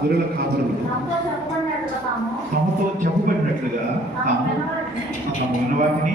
గొర్రెల కాపరులు తమతో చెప్పబడినట్లుగా తాము విన్నవాటిని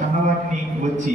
కన్నవాటిని వచ్చి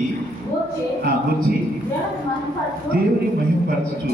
దేవుని మహిమపరచుచు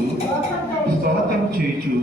స్తోత్రం చేయుచు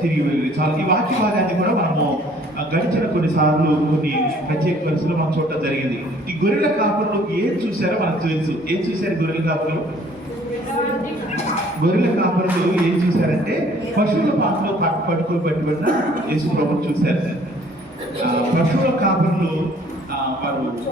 తిరిగి వెళ్ళి చాలు. ఈ వాక్య భాగాన్ని కూడా మనము గడిచిన కొన్నిసార్లు కొన్ని ప్రత్యేక పరిస్థితులు మనం చూడటం జరిగింది. ఈ గొర్రెల కాపులు ఏం చూసారో మనకు తెలుసు. ఏం చూశారు గొర్రెల కాపులు? గొర్రెల కాపరులు ఏం చూశారంటే పశువుల పాటలో పట్టుబడిన యేసు ప్రభు చూశారు. పశువుల కాపరులు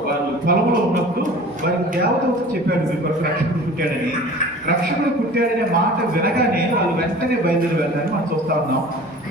వారు పొలంలో ఉన్నప్పుడు వారికి దేవదూత చెప్పాడు, మీ కొరకు రక్షకుడు పుట్టాడని. రక్షకుడు పుట్టాడనే మాట వినగానే వాళ్ళు వెంటనే బయలుదేరి వెళ్ళాలని మనం చూస్తా ఉన్నాం.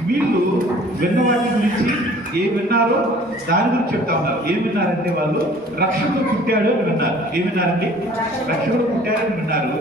వీళ్ళు విన్న వాటి గురించి ఏం విన్నారో దాని గురించి చెప్తా ఉన్నారు. ఏం విన్నారంటే వాళ్ళు రక్షకుడు పుట్టాడు అని విన్నారు. ఏం విన్నారండి? రక్షకుడు పుట్టాడని విన్నారు.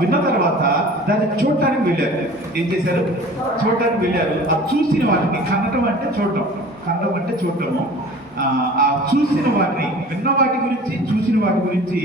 విన్న తర్వాత దాన్ని చూడటానికి వెళ్ళారు. ఏం చేశారు? చూడటానికి వెళ్ళారు. ఆ చూసిన వాటిని, కన్నటం అంటే చూడటం, కన్నడం అంటే చూడటము. ఆ చూసిన వాటిని, విన్న వాటి గురించి, చూసిన వాటి గురించి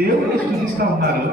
దేవుడిని స్తుతిస్తూ ఉన్నారు.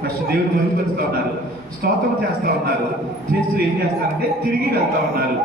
ఫస్ట్ దేవుడిని మహిమపరుస్తూ ఉన్నారు, స్తోత్రం చేస్తూ ఉన్నారు. చేస్తూ ఏం చేస్తారంటే తిరిగి వెళ్తా ఉన్నారు.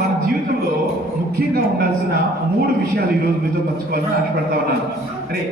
మన జీవితంలో ముఖ్యంగా ఉండాల్సిన 3 విషయాలు ఈరోజు మీతో పంచుకోవాలని ఆశపడతా ఉన్నాను. అరే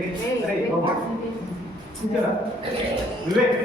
వివేక్,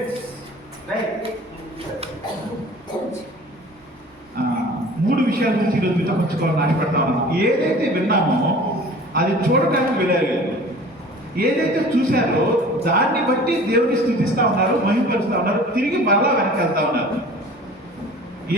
3 విషయాల గురించి ఈరోజు మీతో పంచుకోవాలని ఆశపడతా ఉన్నాను. ఏదైతే విన్నామో అది చూడటానికి వెళ్ళారు. ఏదైతే చూశారో దాన్ని బట్టి దేవుని స్తుతిస్తూ ఉన్నారు, మహిమపరుస్తూ ఉన్నారు, తిరిగి మరలా వెనక్కి వెళ్తా ఉన్నారు.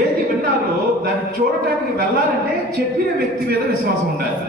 ఏది విన్నారో దాన్ని చూడటానికి వెళ్ళాలంటే చెప్పిన వ్యక్తి మీద విశ్వాసం ఉండాలి.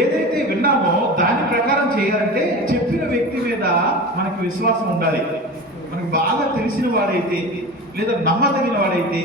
ఏదైతే విన్నామో దాని ప్రకారం చేయాలంటే చెప్పిన వ్యక్తి మీద మనకి విశ్వాసం ఉండాలి. మనకు బాగా తెలిసిన వాడైతే లేదా నమ్మదగిన వాడైతే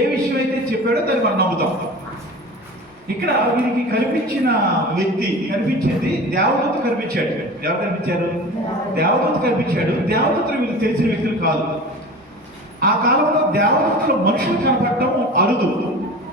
ఏ విషయం అయితే చెప్పాడో దాన్ని మనం నమ్ముతాం. ఇక్కడ వీరికి కనిపించిన వ్యక్తి కనిపించింది దేవదూత కనిపించాడు. ఎవరు కనిపించారు? దేవదూత కనిపించాడు. దేవదూతలు వీరికి తెలిసిన వ్యక్తులు కాదు. ఆ కాలంలో దేవదూతలు మనుషులు కనపడటం అరుదు.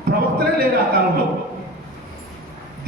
ప్రవక్తలే లేరు ఆ కాలంలో.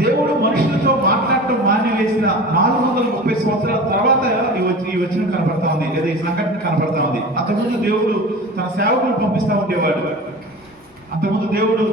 దేవుడు మనుషులతో మాట్లాడటం మానివేసిన 430 సంవత్సరాల తర్వాత ఈ వచనం కనపడతా ఉంది, లేదా ఈ సంఘటన కనపడతా ఉంది. అంతకుముందు దేవుడు తన సేవకులను పంపిస్తూ ఉండేవాడు. అంతకుముందు దేవుడు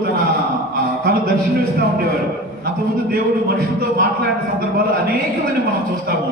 తను దర్శనమిస్తూ ఉండేవాడు. అంతకుముందు దేవుడు మనుషులతో మాట్లాడిన సందర్భాలు అనేకమైన మనం చూస్తాము.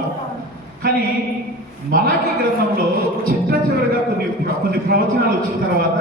కానీ మలాకీ గ్రంథంలో చివరిగా కొన్ని ప్రవచనాలు వచ్చిన తర్వాత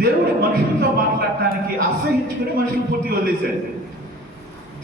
దేవుడు మనుషులతో మాట్లాడటానికి అసహించుకుని మనుషులు పూర్తిగా వదిలేశాడు.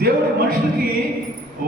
దేవుడు మనుషులకి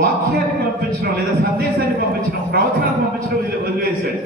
వాక్యాన్ని పంపించడం లేదా సందేశాన్ని పంపించడం, ప్రవచనాలు పంపించడం వదిలేశాడు.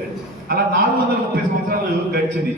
అలా 430 సంవత్సరాలు గడిచింది.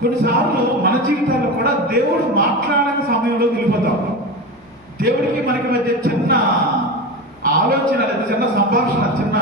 కొన్నిసార్లు మన జీవితాల్లో కూడా దేవుడు మాట్లాడని సమయంలో వెళ్ళిపోతాం. దేవుడికి మనకి మధ్య చిన్న ఆలోచన లేదా చిన్న సంభాషణ, చిన్న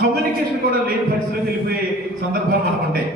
కమ్యూనికేషన్ కూడా లేని పరిస్థితిలో వెళ్ళిపోయే సందర్భాలు మనకు ఉంటాయి.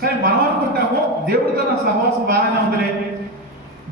కానీ మనం అనుకుంటాము దేవుడితో నా సహవాసం బాగానే ఉందిలే,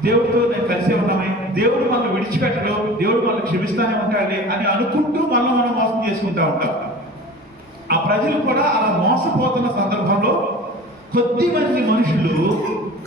దేవుడితో నేను కలిసే ఉన్నామే, దేవుడు మనల్ని విడిచిపెట్టడు, దేవుడు మనల్ని క్షమిస్తానే ఉంటాడే అని అనుకుంటూ మనం మోసం చేసుకుంటూ ఉంటాం. ఆ ప్రజలు కూడా అలా మోసపోతున్న సందర్భంలో కొద్ది మంది మనుషులు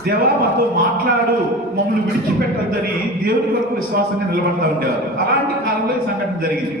దేవా మాతో మాట్లాడు, మమ్మల్ని విడిచిపెట్టొద్దని దేవుడి వరకు విశ్వాసంగా నిలబడతా ఉండేవారు. అలాంటి కాలంలో ఈ సంఘటన జరిగింది.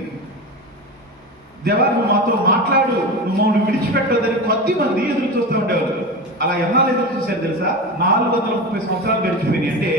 దేవా నువ్వు మాతో మాట్లాడు, నువ్వు మమ్మల్ని విడిచిపెట్టొద్దని కొద్ది మంది ఎదురు చూస్తూ ఉండేవారు. అలా ఎన్నాళ్ళు ఎదురు చూశారు తెలుసా? 430 సంవత్సరాలు గడిచిపోయినాయి. అంటే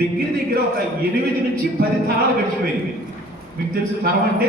దగ్గర ఒక 8 నుంచి 10 తరాలు గడిచిపోయినాయి. మీకు తెలుసు, తరం అంటే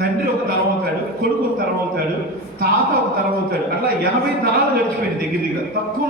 తండ్రి ఒక తరం అవుతాడు, కొడుకు ఒక తరం అవుతాడు, తాత ఒక తరం అవుతాడు. అట్లా 80 తరాలు గడిచిపోయింది. దగ్గర తక్కువ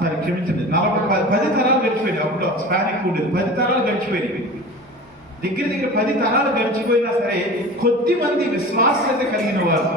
సరే క్షమించండి, 10 తరాలు గడిచిపోయినాయి. అప్పుడు స్పానిక్ ఉండేది. 10 తరాలు గడిచిపోయినాయి. దగ్గర 10 తరాలు గడిచిపోయినా సరే కొద్ది మంది విశ్వాసత కలిగిన వారు,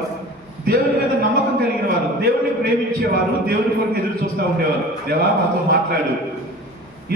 దేవుని మీద నమ్మకం కలిగిన వారు, దేవుడిని ప్రేమించేవారు, దేవుని కొరకు ఎదురు చూస్తూ ఉండేవారు. దేవా మాతో మాట్లాడు.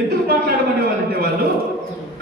ఎందుకు మాట్లాడమనేవారు అంటే వాళ్ళు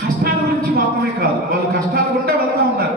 కష్టాల గురించి మాత్రమే కాదు, వాళ్ళు కష్టాలు గుండా వెళ్తా ఉన్నారు,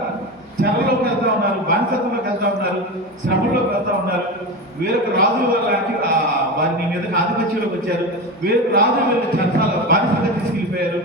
చెరలోకి వెళ్తా ఉన్నారు, బానిసత్వంలోకి వెళ్తా ఉన్నారు, శ్రమంలోకి వెళ్తా ఉన్నారు. వేరొక రాజుల వాళ్ళకి వారిని మీదకి ఆధిపత్యంలోకి వచ్చారు. వేరొక రాజులు వీళ్ళని చెరసాల బానిసగా తీసుకెళ్ళిపోయారు.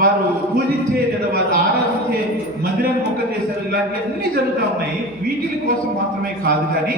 వారు పూజించే లేదా వారు ఆరాధించే మందిరాన్ని మొక్క చేశారు. ఇలాంటివన్నీ జరుగుతూ ఉన్నాయి. వీటి కోసం మాత్రమే కాదు, కానీ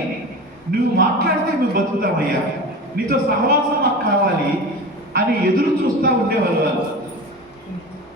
నువ్వు మాట్లాడితే మేము బతుకుతామయ్యా, నీతో సహవాసం మాకు కావాలి అని ఎదురు చూస్తూ ఉండేవాళ్ళు వాళ్ళు.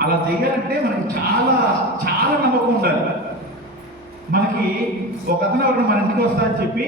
అలా చేయాలంటే మనకి చాలా చాలా నమ్మకం ఉండాలి. మనకి ఒక అతను ఎవరైనా మన ఇంటికి వస్తా అని చెప్పి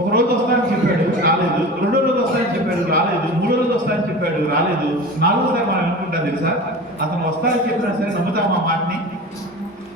ఒక రోజు వస్తానని చెప్పాడు, రాలేదు. రెండో రోజు వస్తానని చెప్పాడు, రాలేదు. మూడో రోజు వస్తానని చెప్పాడు, రాలేదు. నాలుగోసారి మనం అనుకుంటాం తెలుసా, అతను వస్తానని చెప్పినా సరే నమ్ముతాం ఆ మాటని.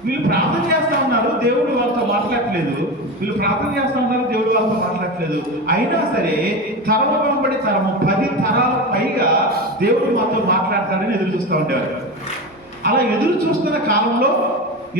వీళ్ళు ప్రార్థన చేస్తా ఉన్నారు, దేవుడు వాళ్ళతో మాట్లాడట్లేదు. వీళ్ళు ప్రార్థన చేస్తా ఉన్నారు, దేవుడు వాళ్ళతో మాట్లాడట్లేదు. అయినా సరే తరము వెంబడి తరము 10 తరాల పైగా దేవుడు మాతో మాట్లాడతాడని ఎదురు చూస్తూ ఉండేవారు. అలా ఎదురు చూస్తున్న కాలంలో,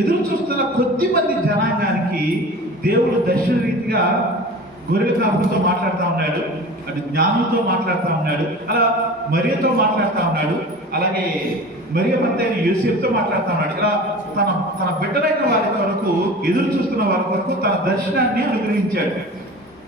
ఎదురు చూస్తున్న కొద్ది మంది జనాంగానికి దేవుడు దర్శన రీతిగా గొర్రెల కాపులతో మాట్లాడుతూ ఉన్నాడు, అటు జ్ఞానంతో మాట్లాడుతూ ఉన్నాడు, అలా మరియతో మాట్లాడుతూ ఉన్నాడు, అలాగే మరియ భర్త అయిన యోసేపుతో మాట్లాడుతూ ఉన్నాడు. ఇలా తన తన బిడ్డలైన వారి వరకు, ఎదురు చూస్తున్న వారి వరకు తన దర్శనాన్ని అనుగ్రహించాడు.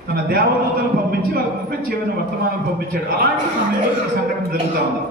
తన దేవదూతలు పంపించి వాళ్ళకి చెవిన వర్తమానం పంపించాడు. అలాంటి సమయంలో ఒక సంఘటన జరుగుతూ ఉంది.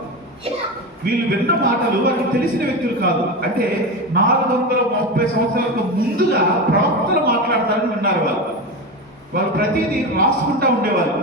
వీళ్ళు విన్న మాటలు వారికి తెలిసిన వ్యక్తులు కాదు. అంటే 430 సంవత్సరాలకు ముందుగా ప్రవక్తలు మాట్లాడతారని విన్నారు. వాళ్ళు ప్రతిదీ రాసుకుంటా ఉండేవాళ్ళు.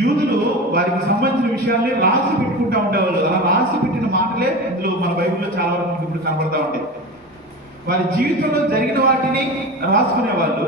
యూదులు వారికి సంబంధించిన విషయాల్ని రాసి పెట్టుకుంటా ఉండేవాళ్ళు. అలా రాసి పెట్టిన మాటలే ఇందులో మన బైబిల్లో చాలా వరకు ఇప్పుడు కనబడతా ఉంటాయి. వారి జీవితంలో జరిగిన వాటిని రాసుకునేవాళ్ళు.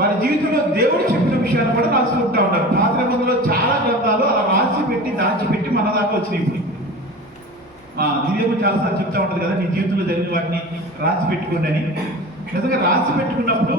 వారి జీవితంలో దేవుడు చెప్పిన విషయాలు కూడా రాసుకుంటా ఉంటారు. పాత నిబంధనలో చాలా గ్రంథాలు అలా రాసి పెట్టి దాచిపెట్టి మన దాకా వచ్చినాయి. ఇప్పుడు నీవేమో చాలాసార్లు చెప్తా ఉంటుంది కదా, నీ జీవితంలో జరిగిన వాటిని రాసి పెట్టుకోండి అని. నిజంగా రాసి పెట్టుకున్నప్పుడు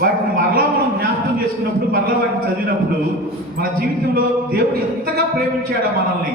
వాటిని మరలా మనం జ్ఞాపకం చేసుకున్నప్పుడు, మరలా వాటిని చదివినప్పుడు మన జీవితంలో దేవుడు ఎంతగా ప్రేమించాడో మనల్ని,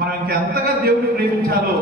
మనం ఇంకా ఎంతగా దేవుడిని ప్రేమించాలో,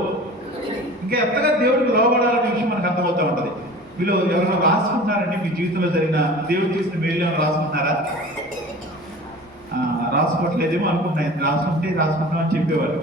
ఇంకా ఎంతగా దేవుడికి లోబడాలనే విషయం మనకు అర్థమవుతూ ఉంటుంది. వీళ్ళు ఎవరైనా రాసుకుంటున్నారండి మీ జీవితంలో జరిగిన దేవుడు చేసిన మేలు రాసుకుంటున్నారా? రాసుకోవట్లేదేమో అనుకుంటున్నాయి. రాసుకుంటామని చెప్పేవారు.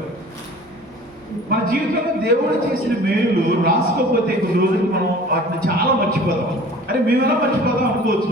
మన జీవితంలో దేవుడు చేసిన మేలు రాసుకోకపోతే కొన్ని రోజులు మనం వాటిని చాలా మర్చిపోతాం. అరే మేము ఎలా మర్చిపోతాం అనుకోవచ్చు.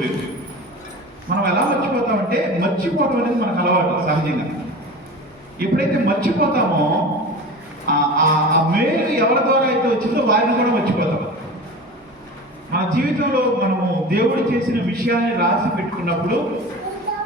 మనం ఎలా మర్చిపోతామంటే, మర్చిపోవడం అనేది మనకు అలవాటు సహజంగా. ఎప్పుడైతే మర్చిపోతామో ఆ మేలు ఎవరి ద్వారా అయితే వచ్చిందో వారిని కూడా మర్చిపోతాం. మన జీవితంలో మనము దేవుడు చేసిన విషయాన్ని రాసి పెట్టుకున్నప్పుడు,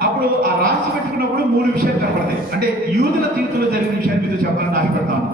అప్పుడు ఆ రాసి పెట్టుకున్నప్పుడు 3 విషయాలు కనపడతాయి. అంటే యూదుల జీవితంలో జరిగిన విషయాన్ని మీతో చెప్పాలని ఆశపడతాను.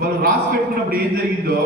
వాళ్ళు రాసి పెట్టుకున్నప్పుడు ఏం జరిగిందో,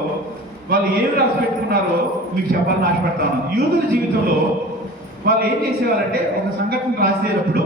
వాళ్ళు ఏం రాసి పెట్టుకున్నారో మీకు చెప్పాలని ఆశపడతాను. యూదుల జీవితంలో వాళ్ళు ఏం చేసేవారంటే, ఒక సంఘటన రాసేటప్పుడు,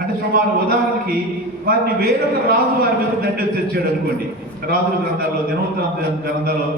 అంటే సుమారు ఉదాహరణకి వారిని వేరొక రాజు వారి మీద దండెత్తి తెచ్చాడు అనుకోండి. రాజుల గ్రంథాల్లో, దినవృత్తాంత గ్రంథాల్లో,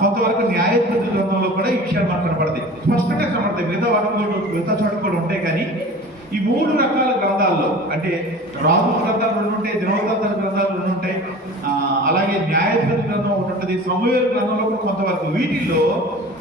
కొంతవరకు న్యాయాధిపతుల గ్రంథంలో కూడా ఈ విషయాలు మనకు కనపడతాయి, స్పష్టంగా కనపడతాయి. మిగతా చోట కూడా ఉంటాయి. కానీ ఈ 3 రకాల గ్రంథాల్లో, అంటే రాజుల గ్రంథాలు 2 ఉంటాయి, దినవృత్తాంత గ్రంథాలు 2 ఉంటాయి, అలాగే న్యాయాధిపతి గ్రంథం ఒకటి ఉంటుంది, సమూయేలు గ్రంథంలో కూడా కొంతవరకు. వీటిల్లో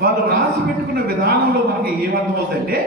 వాళ్ళు రాసి పెట్టుకున్న విధానంలో మనకి ఏమర్థమవుతుందంటే,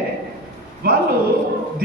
వాళ్ళు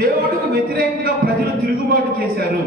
దేవుడికి వ్యతిరేకంగా ప్రజలు తిరుగుబాటు చేశారు,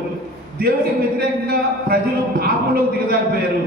దేవుడికి వ్యతిరేకంగా ప్రజలు పాపంలోకి దిగజారిపోయారు,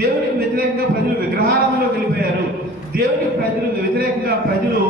దేవుడికి వ్యతిరేకంగా ప్రజలు విగ్రహారాధనలో వెళ్ళిపోయారు, దేవుడికి వ్యతిరేకంగా ప్రజలు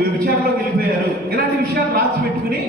వ్యభిచారంలోకి వెళ్ళిపోయారు. ఇలాంటి విషయాలు రాసి పెట్టుకుని,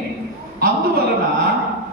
అందువలన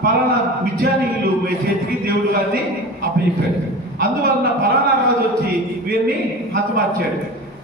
పలానా విద్యానీయులు మీ చేతికి దేవుడు వారిని అప్పచెప్పాడు, అందువలన పలానా రాజు వచ్చి వీరిని హతమార్చాడు,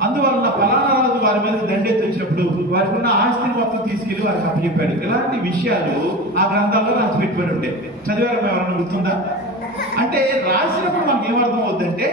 అందువలన పలానా రాజు వారి మీద దండెత్తి వచ్చినప్పుడు వారికి ఉన్న ఆస్తిని మొత్తం తీసుకెళ్లి వారికి అప్పచెప్పాడు. ఇలాంటి విషయాలు ఆ గ్రంథాల్లో రాసి పెట్టుబడి ఉంటాయి. చదివారు ఎవరైనా గుర్తుందా? అంటే రాసినప్పుడు మనకి ఏమర్థం అవుతుందంటే,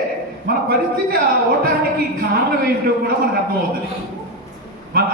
మన పరిస్థితి అవటానికి కారణం ఏంటో కూడా మనకు అర్థమవుతుంది.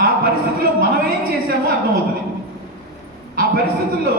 ఆ పరిస్థితిలో మనం ఏం చేసామో అర్థమవుతుంది. ఆ పరిస్థితుల్లో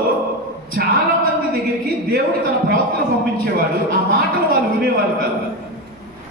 చాలా మంది దగ్గరికి దేవుడు తన ప్రవక్తను పంపించేవాడు. ఆ మాటలు వాళ్ళు వినేవాళ్ళు కాదు.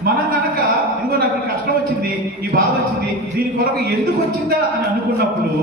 మనం కనుక ఇదిగో నాకు కష్టం వచ్చింది, ఈ బాధ వచ్చింది, దీని కొరకు ఎందుకు వచ్చిందా అని అనుకున్నప్పుడు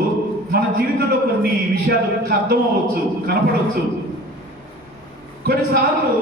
మన జీవితంలో కొన్ని విషయాలు అర్థం అవ్వచ్చు, కనపడవచ్చు. కొన్నిసార్లు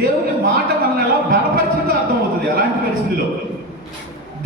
దేవుని మాట మనల్ని ఎలా బలపరిచిందో అర్థమవుతుంది. అలాంటి పరిస్థితిలో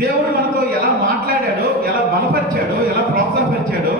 దేవుడు మనతో ఎలా మాట్లాడాడో, ఎలా బలపరిచాడో, ఎలా ప్రోత్సాహపరిచాడో,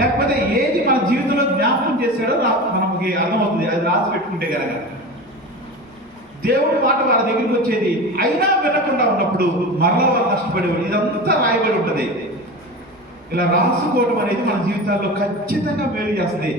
లేకపోతే ఏది మన జీవితంలో జ్ఞాపకం చేశాడో మనకి అర్థమవుతుంది. అది రాసి పెట్టుకుంటే కనుక దేవుడి మాట వాళ్ళ దగ్గరికి వచ్చేది. అయినా వినకుండా ఉన్నప్పుడు మరలా వాళ్ళు నష్టపడేవాడు. ఇదంతా రాయబడి ఉంటుంది. ఇలా రాసుకోవడం అనేది మన జీవితాల్లో ఖచ్చితంగా మేలు చేస్తుంది.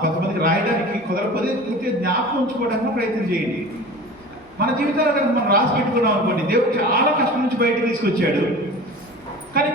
కొంతమందికి రాయడానికి కుదరకపోతే పూర్తిగా జ్ఞాపకం ఉంచుకోవడానికి ప్రయత్నం చేయండి. మన జీవితాల్లో కనుక మనం రాసి పెట్టుకున్నాం అనుకోండి, దేవుడు చాలా కష్టం నుంచి బయటకు తీసుకొచ్చాడు. కానీ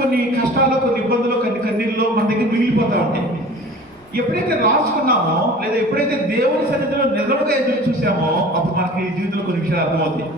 కొన్ని కష్టాల్లో, కొన్ని ఇబ్బందులు, కొన్ని కన్నీళ్ళలో మన దగ్గర మిగిలిపోతూ ఉంటాయి. ఎప్పుడైతే రాసుకున్నామో, లేదా ఎప్పుడైతే దేవుని సన్నిధిలో నిజంగా ఎదురు చూసామో, అప్పుడు మనకి జీవితంలో కొన్ని విషయాలు అర్థమవుతాయి.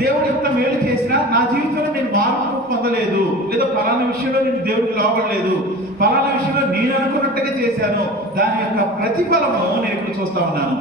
దేవుడు ఎంత మేలు చేసినా నా జీవితంలో నేను మార్పు పొందలేదు, లేదా ఫలానా విషయంలో నేను దేవుడికి లోపడలేదు, ఫలానా విషయంలో నేను అనుకున్నట్టుగా చేశాను, దాని యొక్క ప్రతిఫలము నేను ఇప్పుడు చూస్తా ఉన్నాను.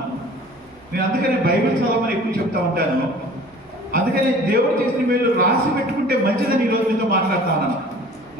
నేను అందుకనే బైబిల్ చదవమని ఎక్కువ చెప్తా ఉంటాను. అందుకని దేవుడు చేసిన మేలు రాసి పెట్టుకుంటే మంచిదని ఈరోజు మీతో మాట్లాడుతా ఉన్నాను.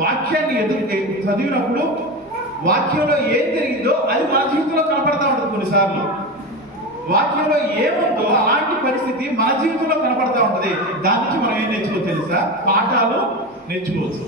వాక్యాన్ని చదివినప్పుడు వాక్యంలో ఏం జరిగిందో అది మన జీవితంలో కనపడతా ఉంటుంది. కొన్నిసార్లు వాక్యంలో ఏముందో అలాంటి పరిస్థితి మన జీవితంలో కనపడతా ఉంటుంది. దాని నుంచి మనం ఏం నేర్చుకోవచ్చు తెలుసా? పాఠాలు నేర్చుకోవచ్చు.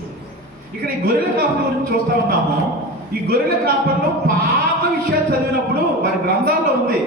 ఇక్కడ ఈ గొర్రెల కాపల గురించి చూస్తా ఉన్నాము. ఈ గొర్రెల కాపల్లో పాత విషయాలు చదివినప్పుడు వారి గ్రంథాల్లో ఉంది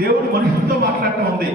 దేవుడు మనుషులతో మాట్లాడటం ఉంది,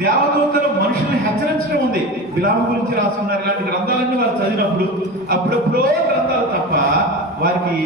దేవదూతలు మనుషుల్ని హెచ్చరించడం ఉంది, బిలాము గురించి రాస్తున్నారు. ఇలాంటి గ్రంథాలన్నీ వాళ్ళు చదివినప్పుడు అప్పుడప్పుడో గ్రంథాలు తప్ప వారికి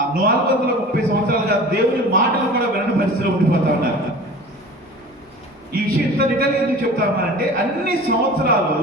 ఆ 430 సంవత్సరాలుగా దేవుని మాటలు కూడా వినని పరిస్థితిలో ఉండిపోతా ఉన్నారు. ఈ విషయం ఇంత రిటర్న్ ఎందుకు చెప్తా ఉన్నానంటే, అన్ని సంవత్సరాలు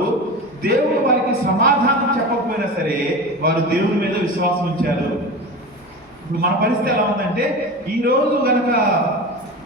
దేవుడు వారికి సమాధానం చెప్పకపోయినా సరే వారు దేవుని మీద విశ్వాసం ఉంచారు. ఇప్పుడు మన పరిస్థితి ఎలా ఉందంటే, ఈ రోజు కనుక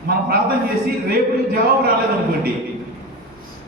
మనం ప్రార్థన చేసి రేపు జవాబు రాలేదనుకోండి,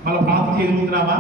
మళ్ళీ ప్రార్థన చేయగలుగుతున్నామా?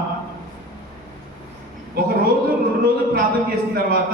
ఒక రోజు 2 రోజులు ప్రార్థన చేసిన తర్వాత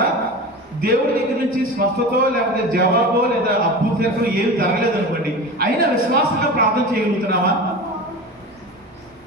దేవుడి దగ్గర నుంచి స్వస్థతో లేకపోతే జవాబో లేదా అద్భుతం ఏమి జరగలేదు అనుకోండి, అయినా విశ్వాసంగా ప్రార్థన చేయగలుగుతున్నామా?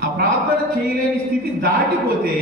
ఆ ప్రార్థన చేయలేని స్థితి దాటిపోతే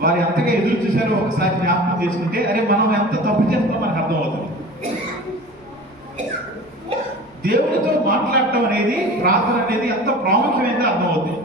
వారు ఎంతగా ఎదురు చూశారో ఒకసారి జ్ఞాపకం చేసుకుంటే, అరే మనం ఎంత తప్పు చేస్తామో మనకు అర్థమవుతుంది. దేవుడితో మాట్లాడటం అనేది, ప్రార్థన అనేది ఎంత ప్రాముఖ్యమైనదో అర్థమవుతుంది.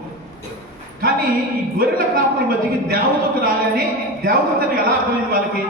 కానీ ఈ గొర్రెల కాపుల మధ్యకి దేవదూత రాగానే దేవదూతని ఎలా అర్థమైంది వాళ్ళకి?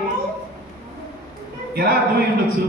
ఎలా అర్థమై ఉండొచ్చు?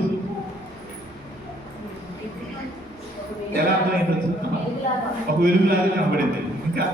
ఎలా అర్థమై ఉండొచ్చు? ఒక వెలుగులాగా కనబడింది. ఇంకా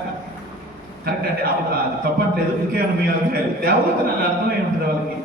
కరెక్ట్ అంటే అది తప్పట్లేదు. ఇంకేమైనా మీ అభిప్రాయాలు? దేవదూతని అలా అర్థమై ఉంటుంది వాళ్ళకి.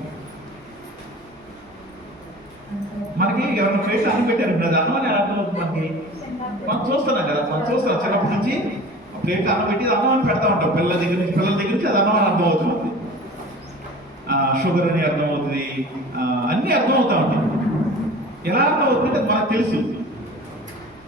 మనకి ఎవరైనా ప్లేట్ అన్నం పెట్టారు, అది అన్నం అని ఎలా అర్థమవుతుంది మనకి? మనం చూస్తున్నాం కదా, మనం చూస్తాం చిన్నప్పటి నుంచి ప్లేట్ అన్నం పెట్టి అన్నం అని పెడతా ఉంటాం. పిల్లల దగ్గర నుంచి అది అన్నం అని అర్థమవుతుంది. షుగర్ అని అర్థమవుతుంది, అన్నీ అర్థమవుతా ఉంటాయి. ఎలా అర్థమవుతుందంటే అది మనకు తెలుసు.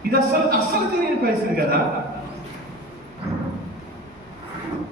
ఇది అస్సలు తెలియని పరిస్థితి కదా.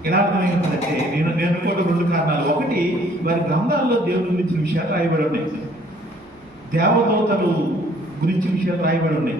ఎలా అర్థమైందంటే, నేను అనుకోవడం 2 కారణాలు. ఒకటి, వారి గ్రంథాల్లో దేవుని గురించిన విషయాలు రాయబడి ఉన్నాయి, దేవదూతలు గురించి విషయాలు రాయబడి ఉన్నాయి.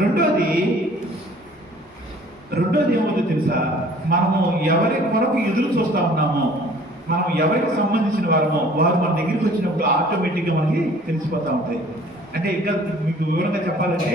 రెండోది ఏమవుతుందో తెలుసా? మనము ఎవరి కొరకు ఎదురు చూస్తా ఉన్నామో, మనం ఎవరికి సంబంధించిన వారమో వారు మన దగ్గరికి వచ్చినప్పుడు ఆటోమేటిక్గా మనకి తెలిసిపోతూ ఉంటాయి. అంటే ఇంకా మీకు వివరంగా చెప్పాలంటే,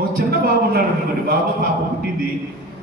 ఒక చిన్న బాబు ఉన్నాడు అనుకోండి, బాబు పాప పుట్టింది,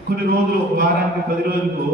కొన్ని రోజులు, వారానికి 10 రోజులకు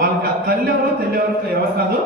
వాళ్ళకి ఆ తల్లి ఎవరు కాదో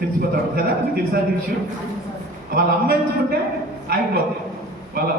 తెలిసిపోతా ఉంటుంది కదా. మీకు తెలుసా అది విషయం? వాళ్ళ అమ్మ ఎత్తుకుంటే ఆగిపోతుంది, వాళ్ళ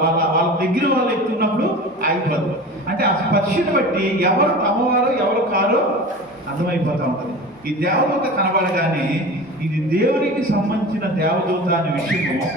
దగ్గర వాళ్ళు ఎత్తున్నప్పుడు ఆగిపోతుంది. అంటే ఆ స్పర్శను బట్టి ఎవరు తమవారో ఎవరు కారో అర్థమైపోతూ ఉంటుంది. ఈ దేవదూత కనబడగానే ఇది దేవునికి సంబంధించిన దేవదూత అనే విషయము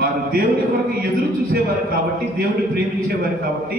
వారు దేవుని కొరకు ఎదురు చూసేవారు కాబట్టి, దేవుడిని ప్రేమించేవారు కాబట్టి,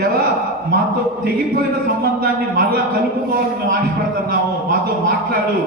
దేవా మాతో తెగిపోయిన సంబంధాన్ని మరలా కలుపుకోవాలని మేము ఆశపడుతున్నాము, మాతో మాట్లాడు,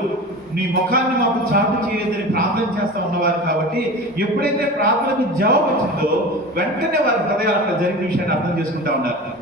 నీ ముఖాన్ని మాకు చాటు చేయొద్దని ప్రార్థన చేస్తా ఉన్నవారు కాబట్టి, ఎప్పుడైతే ప్రార్థనకు జవాబు వచ్చిందో వెంటనే వారి హృదయాలు అక్కడ జరిగిన విషయాన్ని అర్థం చేసుకుంటా ఉన్నారు.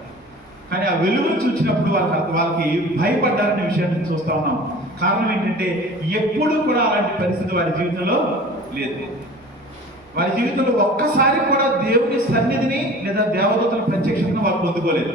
కానీ ఆ వెలుగును చూసినప్పుడు వాళ్ళకి భయపడ్డారనే విషయాన్ని చూస్తా ఉన్నాం. కారణం ఏంటంటే, ఎప్పుడూ కూడా అలాంటి పరిస్థితి వారి జీవితంలో లేదు. వారి జీవితంలో ఒక్కసారి కూడా దేవుని సన్నిధిని లేదా దేవదూతల ప్రత్యక్షతను వారు పొందుకోలేదు.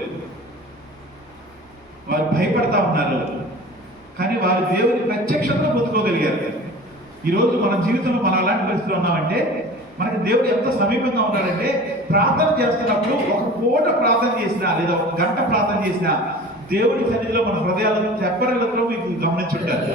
వారు భయపడతా ఉన్నారు, కానీ వారు దేవుని ప్రత్యక్షతను పొందుకోగలిగారు. ఈరోజు మన జీవితంలో మనం అలాంటి పరిస్థితులు ఉన్నామంటే, మనకి దేవుడు ఎంత సమీపంగా ఉన్నాడంటే, ప్రార్థన చేస్తున్నప్పుడు 1 పూట ప్రార్థన చేసినా లేదా 1 గంట ప్రార్థన చేసినా దేవుడి సన్నిధిలో మన హృదయాలు తెప్పరలతో మీకు గమనించుంటారు.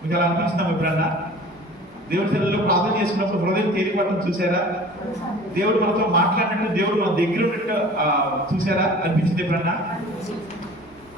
మీకు అలా అనిపిస్తున్నాం ఎప్పుడన్నా? దేవుడి సన్నిధిలో ప్రార్థన చేసుకున్నప్పుడు హృదయం తేలిపడటం చూసారా? దేవుడు మనతో మాట్లాడినట్టు, దేవుడు మన దగ్గర ఉన్నట్టు చూసారా? అనిపించింది ఎప్పుడన్నా?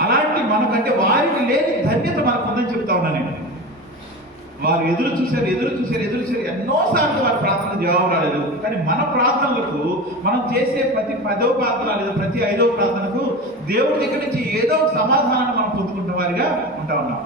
అలాంటి మనకంటే వారికి లేని ధన్యత మనకు ఉందని చెప్తా ఉన్నా నేను. వారు ఎదురు చూశారు, ఎన్నోసార్లు వారి ప్రార్థన జవాబు రాలేదు. కానీ మన ప్రార్థనలకు, మనం చేసే ప్రతి 10వ ప్రార్థన లేదా ప్రతి 5వ ప్రార్థనకు దేవుడి దగ్గర నుంచి ఏదో ఒక సమాధానాన్ని మనం పొందుకుంటున్న వారిగా ఉంటా ఉన్నాం.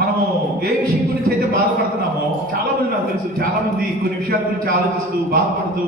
మనము ఏ విషయం గురించి అయితే బాధపడుతున్నామో, చాలా మంది నాకు తెలుసు, చాలా మంది కొన్ని విషయాల గురించి ఆలోచిస్తూ బాధపడుతూ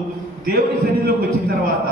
దేవుని సన్నిధిలోకి వచ్చిన తర్వాత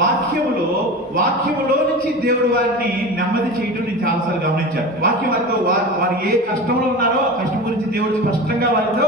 వాక్యములో నుంచి దేవుడు వారిని నెమ్మది చేయడం నేను చాలాసార్లు గమనించాను. వాక్యం వారితో వారు ఏ కష్టంలో ఉన్నారో ఆ కష్టం గురించి దేవుడు స్పష్టంగా వారితో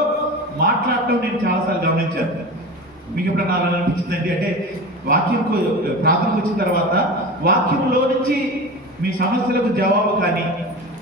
మాట్లాడటం నేను చాలాసార్లు గమనించాను. మీకు ఎప్పుడన్నా అలా అనిపించిందండి? అంటే వాక్యంకు ప్రార్థనకు వచ్చిన తర్వాత వాక్యంలో నుంచి మీ సమస్యలకు జవాబు కానీ,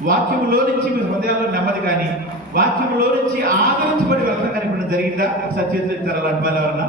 వాక్యంలో నుంచి మీ హృదయాల్లో నెమ్మది కానీ, వాక్యంలో నుంచి ఆదరించబడి వెళ్ళడం కానీ ఇప్పుడు జరిగిందా? సత్యస్తారు అలాంటి వాళ్ళు ఎవరన్నా?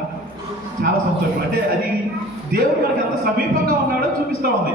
చాలా సంతోషం. అంటే అది దేవుడు మనకి ఎంత సమీపంగా ఉన్నాడో చూపిస్తా ఉంది.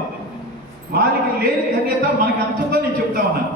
వారికి లేని ధన్యత మనకి అంతంతో నేను చెప్తా ఉన్నాను.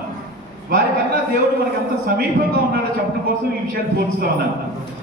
వారికన్నా దేవుడు మనకి ఎంత సమీపంగా ఉన్నాడో చెప్పడం కోసం ఈ విషయాన్ని పోలుస్తా ఉన్నాను.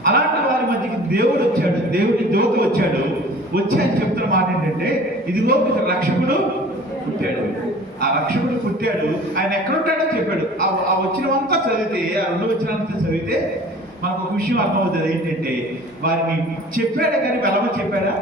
అలాంటి వారి మధ్యకి దేవుడు వచ్చాడు, దేవుడి దూత వచ్చాడు. వచ్చి ఆయన చెప్తున్న మాట ఏంటంటే, ఇదిగో మీకు రక్షకుడు పుట్టాడు. ఆ రక్షకుడు పుట్టాడు. ఆయన ఎక్కడుంటాడో చెప్పాడు. ఆ వచ్చినవంతా చదివితే, ఆ 2 వచనాలంతా చదివితే మనకు ఒక విషయం అర్థమవుతుంది. ఏంటంటే వారిని చెప్పాడే కానీ వెళ్ళమని చెప్పాడా?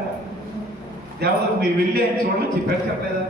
దేవతకు మీరు వెళ్ళి ఆయన చూడమని చెప్పాడు, చెప్పలేదా?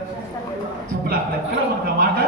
చెప్పలే. అక్కడ ఎక్కడ మనకు ఆ మాట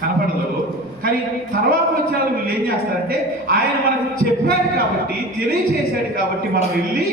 కనపడదు. కానీ తర్వాత వచ్చిన వీళ్ళు ఏం చేస్తారంటే, ఆయన మనకు చెప్పాడు కాబట్టి, తెలియచేశాడు కాబట్టి మనం వెళ్ళి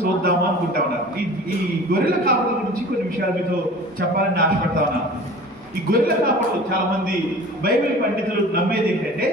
చూద్దాము అనుకుంటా ఉన్నారు. ఈ గొర్రెల కాపుల గురించి కొన్ని విషయాలు మీతో చెప్పాలని ఆశపడతా ఉన్నాను. ఈ గొర్రెల కాపులు చాలా మంది బైబిల్ పండితులు నమ్మేది ఏంటంటే,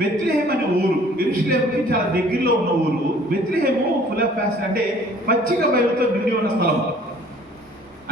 బెత్లెహేమ్ అనే ఊరు యెరూషలేముకి చాలా దగ్గరలో ఉన్న ఊరు. బెత్లెహేము ఫుల్ ఆఫ్ ప్యాషన్, అంటే పచ్చిక బయలుతో నిండి ఉన్న స్థలం.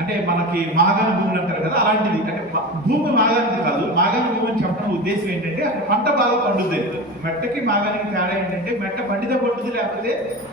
అంటే మనకి మాగాని భూములు అంటారు కదా, అలాంటిది. అంటే భూమి మాగానికి కాదు, మాగాని భూమి అని చెప్పడం ఉద్దేశం ఏంటంటే అక్కడ పంట బాగా పండుద్ది. మెట్టకి మాగానికి తేడా ఏంటంటే, మెట్ట పండితే పండుద్ది, లేకపోతే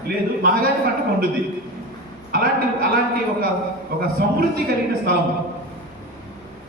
లేదు. మాగాని పంట పండుద్ది. అలాంటి ఒక సమృద్ధి కలిగిన స్థలం.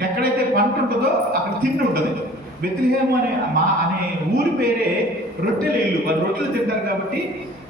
ఎక్కడైతే పంట ఉంటుందో అక్కడ తిండి ఉంటుంది. బెత్లెహేము అనే ఊరి పేరే రొట్టెల ఇల్లు. వాళ్ళు రొట్టెలు తింటారు కాబట్టి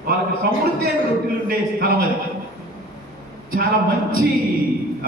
వాళ్ళకి సమృద్ధి అయిన రొట్టెలు ఉండే స్థలం అది. చాలా మంచి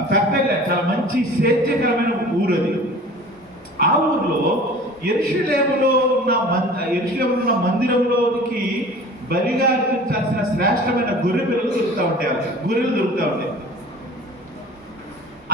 ఫెర్టైల్, చాలా మంచి సేద్యకరమైన ఊరు అది. ఆ ఊర్లో యెరూషలేములో ఉన్న మందిరంలోనికి బలిగా అర్పించాల్సిన శ్రేష్టమైన గొర్రె పిల్లలు దొరుకుతూ ఉంటాయి. గొర్రెలు దొరుకుతూ ఉంటాయి.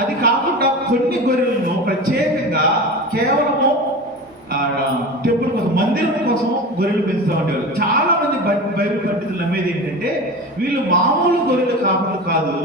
అది కాకుండా కొన్ని గొర్రెలను ప్రత్యేకంగా కేవలము టెంపుల్ కోసం, మందిరం కోసం గొర్రెలు పెంచుతూ ఉండేవారు. చాలా మంది బైబిల్ పండితులు నమ్మేది ఏంటంటే, వీళ్ళు మామూలు గొర్రెలు కాపలు కాదు,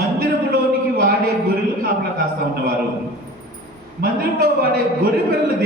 మందిరంలోనికి వాడే గొర్రెలు కాపలా కాస్తా ఉన్నవారు. మందిరంలో వాడే గొర్రె పిల్లలు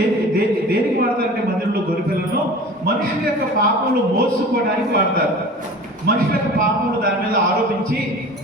దేనికి వాడతారంటే, మందిరంలో గొర్రె పిల్లలను మనుషుల యొక్క పాపములు మోసుకోవడానికి వాడతారు. మనుషుల యొక్క పాపములు దాని మీద ఆరోపించి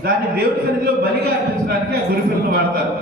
దాన్ని దేవుడి సన్నిధిలో బలిగా అర్పించడానికి ఆ గొర్రె పిల్లలు వాడతారు.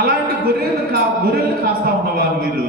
అలాంటి గొర్రెలు కాస్తా ఉన్నవారు వీరు.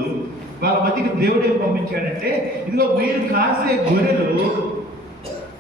వాళ్ళ మధ్యకి దేవుడు ఏం పంపించాడంటే, ఇదిగో మీరు కాసే గొర్రెలు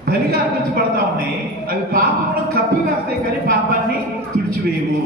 బలిగా అర్పించబడతా ఉన్నాయి. అవి పాపమును కప్పివేస్తాయి కానీ పాపాన్ని తుడిచివేయవు.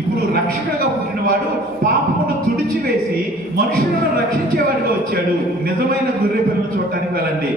ఇప్పుడు రక్షకుడుగా పుట్టినవాడు పాపమును తుడిచివేసి మనుషులను రక్షించేవాడిగా వచ్చాడు. నిజమైన గొర్రె పిల్లలను చూడటానికి వెళ్ళండి.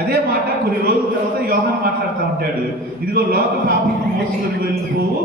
అదే మాట కొన్ని రోజుల తర్వాత యోహాను మాట్లాడుతూ ఉంటాడు. ఇదిగో లోక పాపము మోసుకొని వెళ్ళిపోవు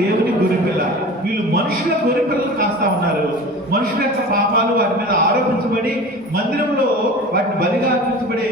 దేవుని గొర్రెపిల్ల. వీళ్ళు మనుషుల గొర్రెపిల్లలు కాస్తా ఉన్నారు. మనుషుల యొక్క పాపాలు వారి మీద ఆరోపించబడి మందిరంలో వాటిని బలిగా అర్పించబడే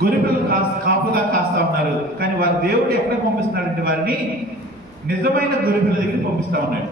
గొర్రెపిల్లలు కాపుగా కాస్తా ఉన్నారు. కానీ వారి దేవుడు ఎక్కడ పంపిస్తున్నాడంటే, వారిని నిజమైన గొర్రెపిల్ల దగ్గర పంపిస్తా ఉన్నాడు.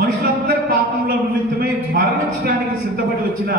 మనుషులందరి పాపంలో నిమిత్తమై మరణించడానికి సిద్ధపడి వచ్చిన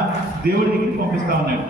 దేవుడి దగ్గరికి పంపిస్తా ఉన్నాడు.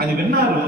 అది విన్నారు,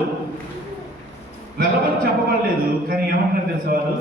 వెళ్ళమని చెప్పబడలేదు. కానీ ఏమన్నారు తెలుసా వాళ్ళు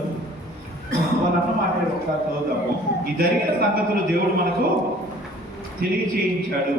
అన్న మాట్లాడి ఒకసారి చదువుతాము. ఈ జరిగిన సంగతులు దేవుడు మనకు తెలియచేయించాడు.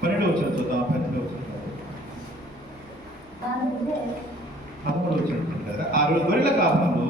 పన్నెండు వచ్చిన చూద్దాం. 12 వచ్చిన 13 వచ్చినట్టు కదా. 6 గొర్రెల కాపులు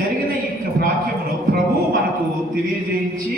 జరిగిన ఈ వాక్యమును ప్రభువు మనకు తెలియజేయించి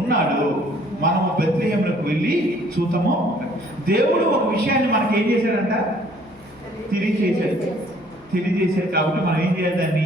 ఉన్నాడు. మనము బెత్లెహేమునకు వెళ్ళి చూద్దాము. దేవుడు ఒక విషయాన్ని మనకి ఏం చేశాడంట? తెలియజేశాడు కాబట్టి మనం ఏం చేయాలి?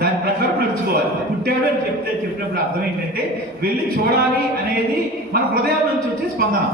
దాని ప్రకారం నడుచుకోవాలి. పుట్టాడు అని చెప్పినప్పుడు అర్థం ఏంటంటే, వెళ్ళి చూడాలి అనేది మన హృదయాల నుంచి వచ్చే స్పందన.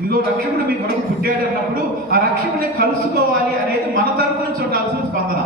ఇదిగో రక్షకుడు మీ కొరకు పుట్టాడు అన్నప్పుడు ఆ రక్షకుడిని కలుసుకోవాలి అనేది మన తరపు నుంచి ఉండాల్సిన స్పందన.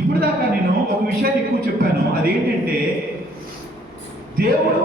ఇప్పుడు దాకా నేను ఒక విషయాన్ని ఎక్కువ చెప్పాను. అదేంటంటే, దేవుడు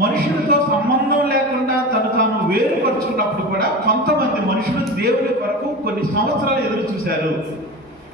మనుషులతో సంబంధం లేకుండా తాను వేరుపరుచుకున్నప్పుడు కూడా కొంతమంది మనుషులు దేవుని కొరకు కొన్ని సంవత్సరాలు ఎదురు చూశారు.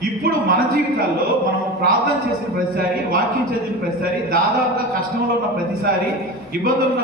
ఇప్పుడు మన జీవితాల్లో మనం ప్రార్థన చేసిన ప్రతిసారి, వాక్యం చదివిన ప్రతిసారి, దాదాపుగా కష్టంలో ఉన్న ప్రతిసారి, ఇబ్బందులు ఉన్న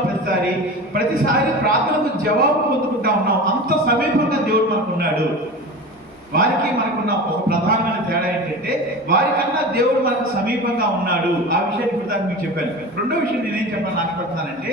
ప్రతిసారి ప్రార్థనకు జవాబు పొందుకుంటా ఉన్నాం. అంత సమీపంగా దేవుడు మనకున్నాడు. వారికి మనకున్న ఒక ప్రధానమైన తేడా ఏంటంటే, వారికన్నా దేవుడు మనకు సమీపంగా ఉన్నాడు. ఆ విషయాన్ని ఇప్పుడు దాకా మీకు చెప్పాను. రెండో విషయం నేనేం చెప్పాలని ఆశపడుతున్నానంటే,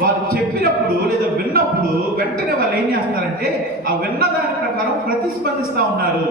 వారు చెప్పినప్పుడు లేదా విన్నప్పుడు వెంటనే వాళ్ళు ఏం చేస్తున్నారంటే, ఆ విన్న దాని ప్రకారం ప్రతిస్పందిస్తూ ఉన్నారు.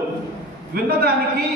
విన్నదానికి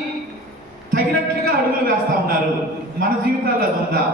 తగినట్లుగా అడుగులు వేస్తూ ఉన్నారు. మన జీవితాల్లో అది ఉందా?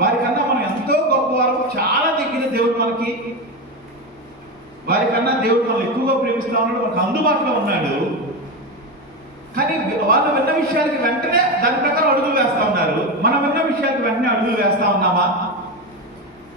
వారికన్నా మనం ఎంతో గొప్పవారు, చాలా దగ్గర దేవుడు మనకి, వారికన్నా దేవుడు మనం ఎక్కువగా ప్రేమిస్తూ ఉన్నాడు, మనకు అందుబాటులో ఉన్నాడు. కానీ వాళ్ళు విన్న విషయాలకి వెంటనే దాని ప్రకారం అడుగులు వేస్తూ ఉన్నారు. మనం విన్న విషయాలకి వెంటనే అడుగులు వేస్తూ ఉన్నామా?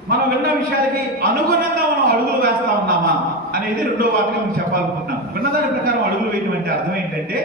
మనం విన్న విషయాలకి అనుగుణంగా మనం అడుగులు వేస్తా ఉన్నామా అనేది రెండో వాక్యం మీకు చెప్పాలనుకుంటున్నాం. విన్నదాని ప్రకారం అడుగులు వేయడం అంటే అర్థం ఏంటంటే,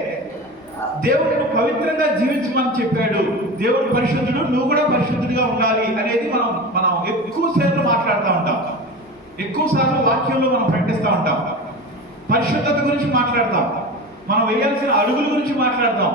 దేవుడిని పవిత్రంగా జీవించమని చెప్పాడు. దేవుడు పరిశుద్ధుడు, నువ్వు కూడా పరిశుద్ధుడిగా ఉండాలి అనేది మనం ఎక్కువ సేపు మాట్లాడుతూ ఉంటాం. ఎక్కువ సార్లు వాక్యంలో మనం ప్రకటిస్తూ ఉంటాం. పరిశుద్ధత గురించి మాట్లాడతాం, మనం వేయాల్సిన అడుగుల గురించి మాట్లాడతాం,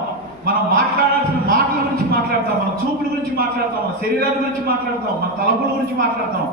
మనం మాట్లాడాల్సిన మాటల గురించి మాట్లాడతాం, మన చూపుల గురించి మాట్లాడతాం, మన శరీరాల గురించి మాట్లాడతాం, మన తలపుల గురించి మాట్లాడతాం.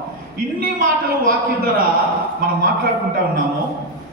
ఇన్ని మాటలు వాక్యం ద్వారా మనం మాట్లాడుకుంటా ఉన్నాము.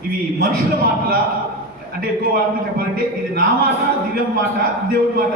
ఇవి మనుషుల మాటల అంటే, ఎక్కువ వాక్యం చెప్పాలంటే ఇది నా మాట, దివ్యం మాట, దేవుడి మాట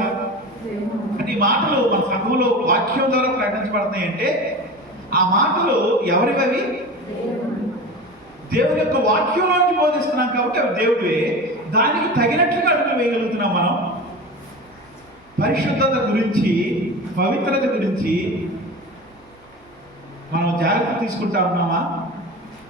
అంటే ఈ మాటలు మన సంఘంలో వాక్యం ద్వారా ప్రకటించబడుతున్నాయి. అంటే ఆ మాటలు ఎవరివవి? దేవుని యొక్క వాక్యంలో నుంచి బోధిస్తున్నాం కాబట్టి అవి దేవుడివే. దానికి తగినట్లుగా అడుగులు వేయగలుగుతున్నాం. మనం పరిశుద్ధత గురించి, పవిత్రత గురించి మనం జాగ్రత్త తీసుకుంటా ఉన్నామా?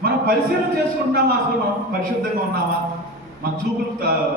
మనం పరిశీలన చేసుకుంటున్నామా? అసలు మనం పరిశుద్ధంగా ఉన్నామా? మన చూపులు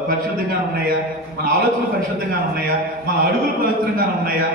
పరిశుద్ధంగా ఉన్నాయా? మన ఆలోచనలు పరిశుద్ధంగా ఉన్నాయా? మన అడుగులు పవిత్రంగా ఉన్నాయా?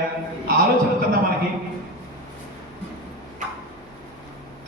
ఆలోచన ఉంటుందా మనకి?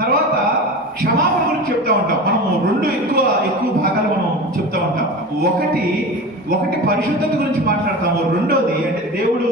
తర్వాత క్షమాపణ గురించి చెప్తా ఉంటాం. మనము రెండు ఎక్కువ భాగాలు మనం చెప్తా ఉంటాం. ఒకటి పరిశుద్ధత గురించి మాట్లాడతాము. రెండోది అంటే దేవుడు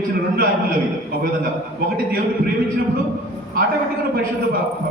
ఇచ్చిన రెండు ఆజ్ఞలు అవి. ఒక విధంగా ఒకటి, దేవుడిని ప్రేమించినప్పుడు ఆటోమేటిక్గా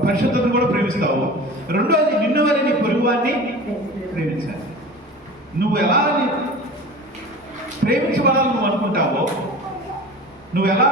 పరిశుద్ధతను కూడా ప్రేమిస్తావు. రెండోది, నిన్ను వల్ల నీ పొరుగువాన్ని ప్రేమించాలి. నువ్వు ఎలా ప్రేమించబడాలని నువ్వు అనుకుంటావో, నువ్వు ఎలా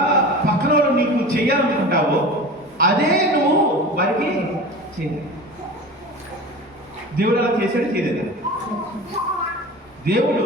పక్కన నీకు చెయ్యాలనుకుంటావో అదే నువ్వు వారికి చేయాలి. దేవుడు అలా చేశాడు, చేయలేదు. దేవుడు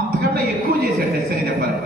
అంతకన్నా ఎక్కువ చేశాడు. నిజంగా చెప్పాలి,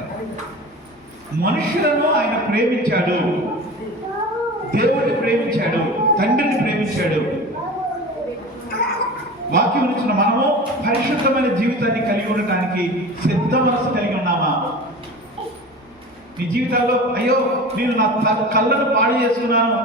మనుషులను ఆయన ప్రేమించాడు, దేవుడిని ప్రేమించాడు, తండ్రిని ప్రేమించాడు. వాక్యం ఇచ్చిన మనము పరిశుద్ధమైన జీవితాన్ని కలిగి ఉండటానికి సిద్ధ మనసు కలిగి ఉన్నామా? నీ జీవితాల్లో అయ్యో నేను నా కళ్ళను పాడు చేసుకున్నాను,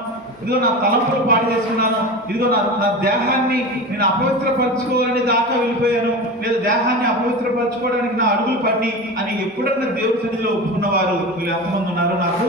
ఇదిగో నా తలంపులు పాడు చేసుకున్నాను, ఇదిగో నా దేహాన్ని నేను అపవిత్రపరచుకోవాలని దాకా వెళ్ళిపోయాను, లేదా దేహాన్ని అపవిత్రపరచుకోవడానికి నా అడుగులు పడి అని ఎప్పుడన్నా దేవుడి సన్నిధిలో ఒప్పుకున్నవారు వీళ్ళు ఎంతమంది ఉన్నారో నాకు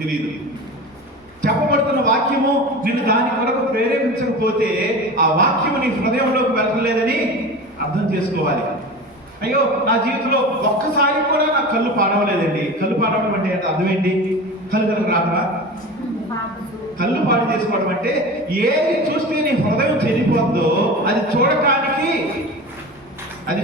తెలియదు. చెప్పబడుతున్న వాక్యము నిన్ను దాని కొరకు ప్రేరేపించకపోతే ఆ వాక్యము నీ హృదయంలోకి వెళ్ళలేదని అర్థం చేసుకోవాలి. అయ్యో నా జీవితంలో ఒక్కసారి కూడా నా కళ్ళు పాడవలేదండి. కళ్ళు పాడవడం అంటే అర్థం ఏంటి? కళ్ళు రావా? కళ్ళు పాడు చేసుకోవడం అంటే ఏది చూస్తే నీ హృదయం చెడిపోతుందో అది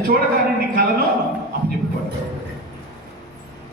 చూడగానే నీ కళ్ళను అప్పచెప్పుకోవడం.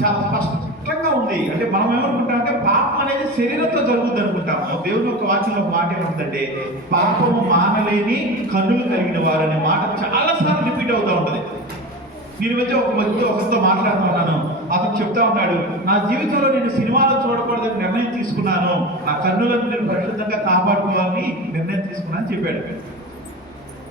చాలా స్పష్టంగా ఉంది. అంటే మనం ఏమనుకుంటాం అంటే పాపం అనేది శరీరంతో జరుగుద్ది అనుకుంటాము. దేవుని యొక్క వాక్యంలో ఒక మాట ఏముంటుందంటే, పాపము మానలేని కన్నులు కలిగిన వారు అనే మాట చాలా సార్లు రిపీట్ అవుతూ ఉంటుంది. నేను వచ్చి ఒక వ్యక్తితో ఒకరితో మాట్లాడుతున్నాను. అతను చెప్తా ఉన్నాడు, నా జీవితంలో నేను సినిమాలు చూడకూడదని నిర్ణయం తీసుకున్నాను, నా కన్నులను నేను పరిశుద్ధంగా కాపాడుకోవాలని నిర్ణయం తీసుకున్నాను చెప్పాడు.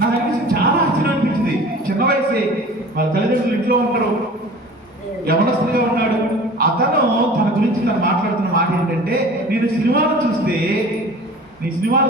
నాకు అనిపించింది, చాలా ఆశ్చర్యం అనిపించింది. చిన్న వయసే, వాళ్ళ తల్లిదండ్రులు ఇంట్లో ఉంటారు, యవనస్తుడిగా ఉన్నాడు. అతను తన గురించి తను మాట్లాడుతున్న మాట ఏంటంటే, నేను సినిమాలు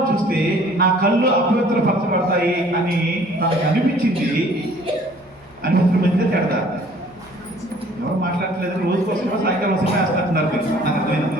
చూస్తే నా కళ్ళు అపవిత్రపరచబడతాయి అని తనకు అనిపించింది. అనిపించిన మంచిగా తిడతా, ఎవరు మాట్లాడట్లేదు, రోజు కోసమో సాయంకాలం వస్తే వేస్తున్నారు. నాకు అర్థమైనంత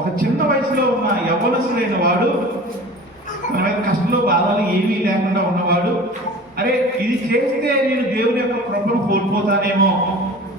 ఒక చిన్న వయసులో ఉన్న యవ్వనస్తుడైన వాడు, కష్టంలో బాధలు ఏమీ లేకుండా ఉన్నవాడు, అరే ఇది చేస్తే నేను దేవుని యొక్క కృపను కోల్పోతానేమో,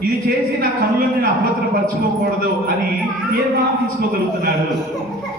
ఇది చేసి నా కన్నులను నేను అపవిత్రపరచుకోకూడదు అని తీర్మానం తీసుకోగలుగుతున్నాడు.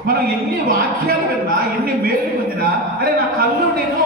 మనం ఎన్ని వాక్యాలు విన్నా, ఎన్ని మేలు పొందినా, అరే నా కళ్ళు నేను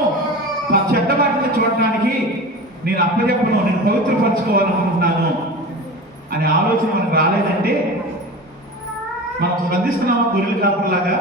చెడ్డ వాటిని చూడటానికి నేను అప్పచెప్పను, నేను పవిత్రపరచుకోవాలనుకుంటున్నాను అనే ఆలోచన మనకు రాలేదంటే మనం స్పందిస్తున్నామా గొర్రెల కాపులాగా?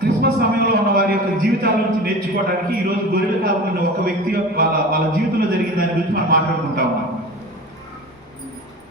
క్రిస్మస్ సమయంలో ఉన్న వారి యొక్క జీవితాల నుంచి నేర్చుకోవడానికి ఈరోజు గొర్రెల కాపులను ఒక వ్యక్తి వాళ్ళ జీవితంలో జరిగిన దాని గురించి మనం మాట్లాడుకుంటా ఉన్నాం.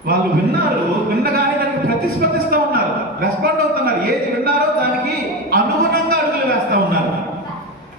వాళ్ళు విన్నారు, విన్నగానే దానికి ప్రతిస్పందిస్తూ ఉన్నారు, రెస్పాండ్ అవుతున్నారు. ఏది విన్నారో దానికి అనుగుణంగా అడుగులు వేస్తూ ఉన్నారు.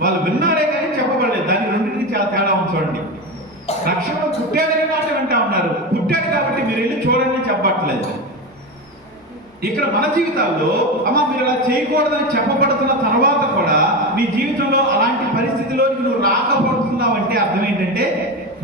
వాళ్ళు విన్నారే కానీ చెప్పబడలేదు. దానికి రెండింటికి చాలా తేడా ఉంది చూడండి. రక్షణ పుట్టాడనే మాట వింటా ఉన్నారు, పుట్టాడు కాబట్టి మీరు వెళ్ళి చూడండి చెప్పట్లేదు. ఇక్కడ మన జీవితాల్లో అమ్మ మీరు ఇలా చేయకూడదని చెప్పబడుతున్న తర్వాత కూడా నీ జీవితంలో అలాంటి పరిస్థితిలోకి నువ్వు రాకపోతున్నావు అంటే అర్థం ఏంటంటే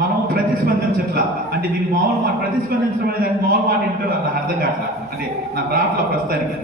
మనం ప్రతిస్పందించట్లా. అంటే దీనికి మామూలు మాట ప్రతిస్పందించడం అనేది దానికి మామూలు మాట ఏంటో నాకు అర్థం కావట్లా, అంటే నాకు రావట్లా ప్రస్తుతానికి.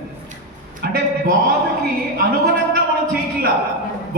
అంటే బాధకి అనుగుణంగా మనం చేయట్లా,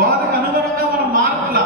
బాధకు అనుగుణంగా మనం మారట్లా.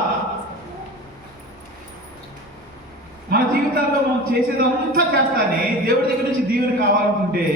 మన జీవితాల్లో మనం చేసేదంతా చేస్తానే దేవుడి దగ్గర నుంచి దీవెన కావాలనుకుంటే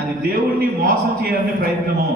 అది దేవుడిని మోసం చేయాలనే ప్రయత్నము.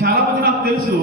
చాలా మంది నాకు తెలుసు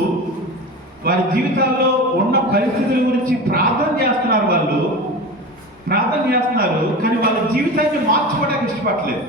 వారి జీవితాల్లో ఉన్న పరిస్థితుల గురించి ప్రార్థన చేస్తున్నారు, వాళ్ళు ప్రార్థన చేస్తున్నారు కానీ వాళ్ళ జీవితాన్ని మార్చుకోవడానికి ఇష్టపడలేదు,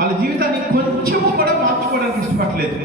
వాళ్ళ జీవితాన్ని కొంచెము కూడా మార్చుకోవడానికి ఇష్టపడలేదు.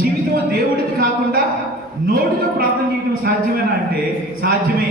జీవితం దేవుడికి కాకుండా నోటితో ప్రార్థన చేయడం సాధ్యమేనా అంటే సాధ్యమే.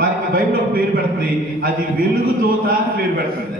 వారికి బైబిల్ ఒక పేరు పెడుతుంది, అది వెలుగుదూత అని పేరు పెడుతుంది.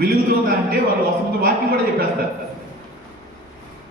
వెలుగుదూత అంటే వాళ్ళు వసంత వాక్యం కూడా చెప్పేస్తారు,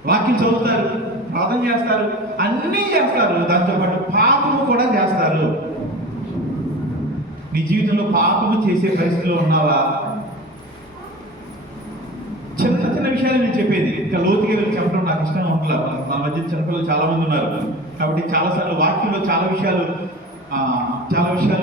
వాక్యం చదువుతారు, ప్రార్థన చేస్తారు, అన్నీ చేస్తారు, దాంతోపాటు పాపము కూడా చేస్తారు. నీ జీవితంలో పాపము చేసే పరిస్థితిలో ఉన్నావా? చిన్న చిన్న విషయాలు నేను చెప్పేది, ఇంకా లోతుగా వెళ్ళి చెప్పడం నాకు ఇష్టంగా ఉండలేదు. మన మధ్య చిన్నపిల్లలు చాలా మంది ఉన్నారు కాబట్టి చాలాసార్లు వాక్యంలో చాలా విషయాలు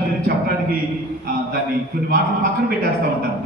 నేను చెప్పడానికి దాన్ని కొన్ని మాటలు పక్కన పెట్టేస్తూ ఉంటాను.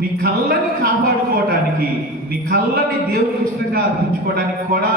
నీ కళ్ళని కాపాడుకోవటానికి, నీ కళ్ళని దేవుడికి ఇష్టంగా అర్పించుకోవడానికి కూడా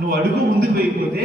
నువ్వు అడుగు ముందుకు వేయకపోతే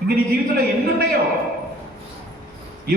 ఇంక నీ జీవితంలో ఎన్ని ఉన్నాయో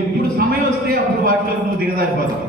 ఎప్పుడు సమయం వస్తే అప్పుడు వాటిలో నువ్వు దిగదారిపోతావు.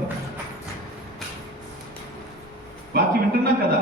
వాక్యం వింటున్నాం కదా,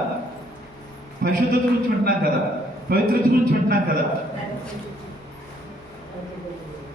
పరిశుద్ధత గురించి వింటున్నాం కదా, పవిత్రత గురించి వింటున్నాం కదా,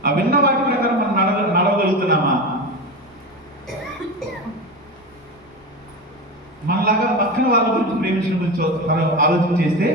ఆ విన్న వాటి ప్రకారం మనం నడవగలుగుతున్నామా? మనలాగా పక్కన వాళ్ళ గురించి ప్రేమించడం గురించి ఆలోచన చేస్తే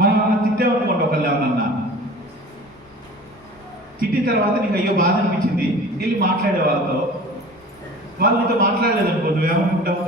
మనం అన్న తిట్టామనుకోండి, ఒకళ్ళు ఏమన్నా తిట్టిన తర్వాత నీకు అయ్యో బాధ అనిపించింది, వెళ్ళి మాట్లాడే వాళ్ళతో, వాళ్ళతో మాట్లాడలేదు అనుకో, నువ్వేమనుకుంటావు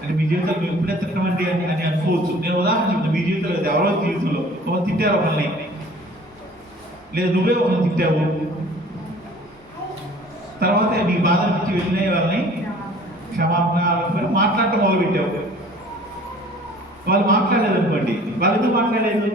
అంటే మీ జీవితంలో మీరు ఎప్పుడు ఎత్తమండి అని అనుకోవచ్చు. నేను ఉదాహరణ చెప్తాను, మీ జీవితంలో ఎవరో జీవితంలో ఒకరు తిట్టారు ఒకరిని, లేదా నువ్వే ఒకరిని తిట్టావు, తర్వాత నీ బాధ నుంచి వెళ్ళిన వాళ్ళని క్షమాపణ మాట్లాడటం మొదలుపెట్టావు. వాళ్ళు మాట్లాడలేదు అనుకోండి, వాళ్ళు ఎందుకు మాట్లాడలేదు?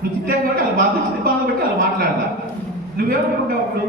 నువ్వు తిట్టావు కాబట్టి వాళ్ళు బాధ వచ్చింది, బాధ పెట్టి వాళ్ళు మాట్లాడదా? నువ్వేమనుకుంటావు అప్పుడు?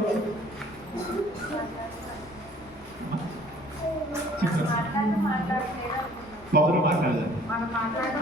పొగరు మాట్లాడదు,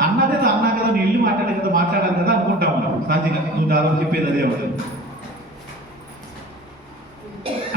అన్నదే అన్నా కదా, నువ్వు ఇల్లు మాట్లాడే కదా, మాట్లాడాలి కదా అనుకుంటాం మనం సహజంగా. నువ్వు దాదాపు చెప్పేది అదే ఉంటుంది.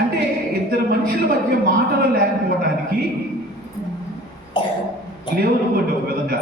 అంటే ఇద్దరు మనుషుల మధ్య మాటలు లేకపోవడానికి లేవనుకోండి, ఒక విధంగా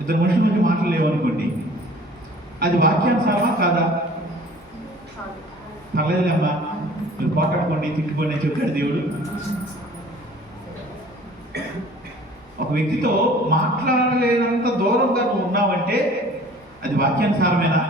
ఇద్దరు మనుషుల మధ్య మాటలు లేవనుకోండి, అది వాక్యానుసారమా కాదా? పర్లేదులేమ్మా, మీరు పోటాడుకోండి, తిట్టుకోండి అని చెప్పాడు దేవుడు. ఒక వ్యక్తితో మాట్లాడలేనంత దూరంగా నువ్వు ఉన్నావంటే అది వాక్యానుసారమేనా?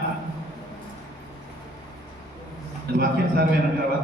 అది వాక్యానుసారమేనంటావా?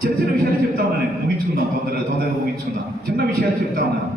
చిన్న చిన్న విషయాలు చెప్తా ఉన్నాను, నేను ముగించుకుందాం, తొందరగా ముగించుకుందాం. చిన్న విషయాలు చెప్తా ఉన్నాను.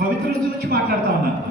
పవిత్రుల గురించి మాట్లాడుతూ ఉన్నాను.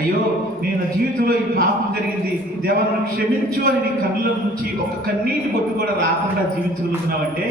అయ్యో నేను నా జీవితంలో ఈ పాపం జరిగింది, దేవా నన్ను క్షమించు అని నీ కన్నుల నుంచి ఒక కన్నీటి బొట్టు కూడా రాకుండా జీవించగలుగుతున్నావంటే,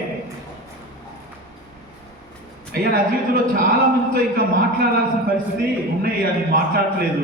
అయ్యా నా జీవితంలో చాలా మందితో ఇంకా మాట్లాడాల్సిన పరిస్థితి ఉన్నాయి, అది మాట్లాడట్లేదు,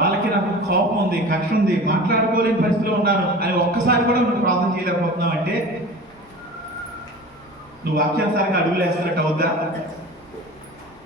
వాళ్ళకి నాకు కోపం ఉంది, కష్టం ఉంది, మాట్లాడుకోలేని పరిస్థితిలో ఉన్నాను అని ఒక్కసారి కూడా నువ్వు ప్రార్థన చేయలేకపోతున్నావు అంటే నువ్వు వాక్యానుసారంగా అడుగులు వేస్తున్నట్టు అవుద్దా?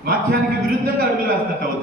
వాక్యానికి విరుద్ధంగా అడుగులు వేస్తున్నట్టు అవుద్దా?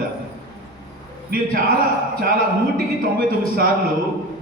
నేను చాలా చాలా 99 సార్లు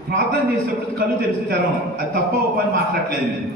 ప్రార్థన చేసేటప్పుడు కళ్ళు తెరిచాను. అది తప్ప ఒక పని మాట్లాడలేదు నేను.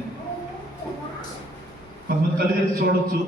కొంతమంది కళ్ళు తెరిచి చూడొచ్చు,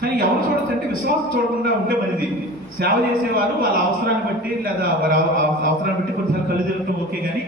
కానీ ఎవరు చూడొచ్చు అంటే విశ్వాసం చూడకుండా ఉంటే మంచిది. సేవ చేసేవారు వాళ్ళ అవసరాన్ని బట్టి లేదా వారి అవసరాన్ని బట్టి కొన్నిసార్లు కళ్ళు తెరవడం ఓకే, కానీ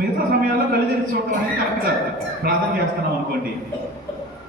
మిగతా సమయాల్లో కళ్ళు తెరిచి చూడటం అనేది కరెక్ట్ కాదు. ప్రార్థన చేస్తున్నాం అనుకోండి,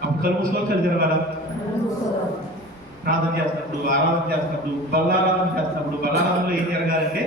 అప్పుడు కళ్ళు మూసుకోవాలి, కళ్ళు తెరవాలా? ప్రార్థన చేస్తున్నప్పుడు, ఆరాధన చేస్తున్నప్పుడు, బల్లారాధనలో ఏం జరగాలంటే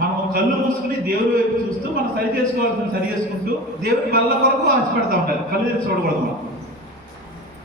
మనం కళ్ళు మూసుకుని దేవుడి వైపు చూస్తూ మనం సరి చేసుకుంటూ దేవుడి బల్ల కొరకు ఆశపడతా ఉండాలి, కళ్ళు తెరిచి చూడకూడదు మనం.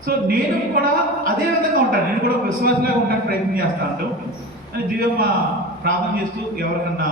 సో నేను కూడా అదే విధంగా ఉంటాను, నేను కూడా విశ్వాసంగా ఉండడానికి ప్రయత్నం చేస్తా ఉంటాను. అని దివ్యమ్మ ప్రార్థన చేస్తూ ఎవరికన్నా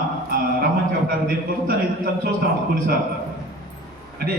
రమ్మని చెప్పడానికి దేనికోసం తను చూస్తూ ఉంటాను. కొన్నిసార్లు అంటే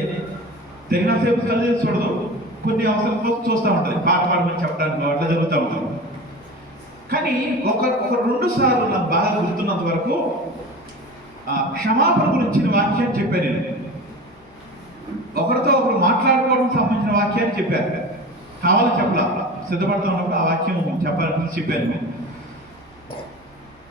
తగినంతసేపు కళ్ళు తెరిచి చూడదు, కొన్ని అవసరం కోసం చూస్తూ ఉంటుంది, పాట పాడమని చెప్పడానికి అట్లా జరుగుతూ ఉంటాం. కానీ ఒక 2 సార్లు నాకు బాగా గుర్తున్నంత వరకు క్షమాపణ గురించిన వాక్యాన్ని చెప్పాను నేను. ఒకరితో ఒకరు మాట్లాడుకోవడం సంబంధించిన వాక్యాన్ని చెప్పాను. కావాలని చెప్పలా, సిద్ధపడుతూ ఉన్నప్పుడు ఆ వాక్యం చెప్పాలని చెప్పాను.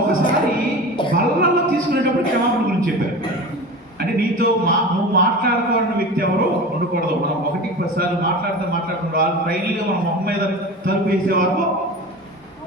ఒకసారి బల్లలో తీసుకునేటప్పుడు క్షమాపణ గురించి చెప్పారు. అంటే నీతో నువ్వు మాట్లాడుకోవాలన్న వ్యక్తి ఎవరో ఉండకూడదు. మనం 1-10 సార్లు మాట్లాడుతున్న వాళ్ళు ట్రైన్గా మన మొహం మీద తలుపు వేసే వరకు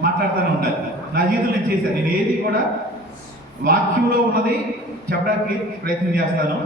మాట్లాడుతూనే ఉండాలి. నా జీవితంలో నేను చేశాను. నేను ఏది కూడా వాక్యంలో ఉన్నది చెప్పడానికి ప్రయత్నం చేస్తాను,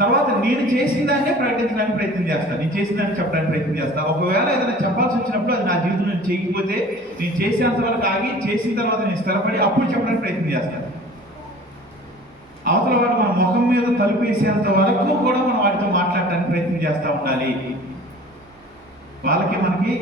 తర్వాత నేను చేసిన దాన్నే ప్రకటించడానికి ప్రయత్నం చేస్తాను, నేను చేసిన దాన్ని చెప్పడానికి ప్రయత్నం చేస్తాను. ఒకవేళ ఏదైనా చెప్పాల్సి వచ్చినప్పుడు అది నా జీవితంలో నేను చేయకపోతే నేను చేసేంత వరకు ఆగి, చేసిన తర్వాత నేను స్థిరపడి అప్పుడు చెప్పడానికి ప్రయత్నం చేస్తాను. అవతల వాడు మన ముఖం మీద తలుపేసేంత వరకు కూడా మనం వాటితో మాట్లాడటానికి ప్రయత్నం చేస్తూ ఉండాలి. వాళ్ళకి మనకి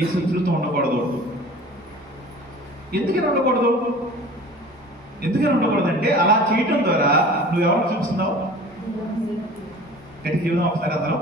ఏ శత్రుత్వం ఉండకూడదు. ఎందుకని ఉండకూడదు అంటే అలా చేయటం ద్వారా నువ్వెవరు చూపిస్తున్నావు? గట్టి జీవితం ఒకసారి అందరం.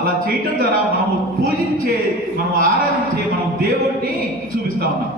అలా చేయటం ద్వారా మనము పూజించే, మనం ఆరాధించే, మనం దేవుడిని చూపిస్తా ఉన్నాం.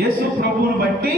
యేసు ప్రభువుని బట్టి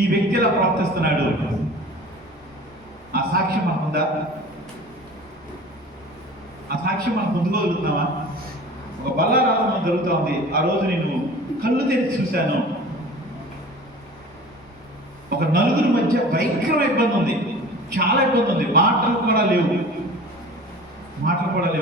ఈ వ్యక్తి ఎలా ప్రవర్తిస్తున్నాడు, ఆ సాక్ష్యం మనకుందా? ఆ సాక్ష్యం మనం పొందుకోగలుగుతున్నావా? ఒక బల్లారాధన జరుగుతూ ఉంది. ఆ రోజు నేను కళ్ళు తెరిచి చూశాను. ఒక నలుగురి మధ్య భయంకరమైన ఇబ్బంది ఉంది, చాలా ఇబ్బంది ఉంది. మాటలు కూడా లేవు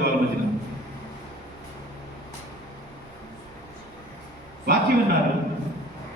వాళ్ళ మధ్యన. వాక్యం విన్నారు,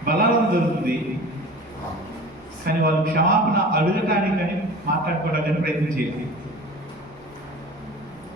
బల్లారాధన జరుగుతుంది, కానీ వాళ్ళు క్షమాపణ అడగటానికి కానీ మాట్లాడుకోవడానికి ప్రయత్నం చేయాలి.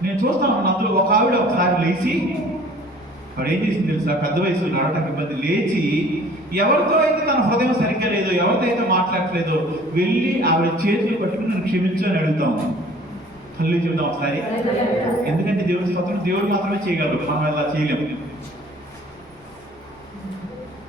నేను చూస్తాను, అందులో ఒక ఆవిడ ఒకసారి లేచి, ఆవిడ ఏం చేసింది తెలుసా? పెద్ద వయసు, నడవటానికి ఇబ్బంది, లేచి ఎవరితో అయితే తన హృదయం సరిగ్గా లేదో, ఎవరితో అయితే మాట్లాడలేదో వెళ్ళి ఆవిడ చేతులు పట్టుకుని నన్ను క్షమించు అని అడుగుతాం. కళ్ళు చెబుతాం ఒకసారి. ఎందుకంటే దేవుడి స్వతంత్రం దేవుడు మాత్రమే చేయగలరు, మనం అలా చేయలేము.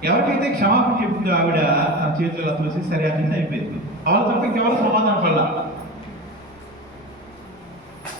ఎవరికైతే క్షమాపణ చెప్తుందో ఆవిడ తన చేతులు అతను సరే అని అయిపోయింది. వాళ్ళ తప్ప ఇంకెవరు సమాధానం పడాల.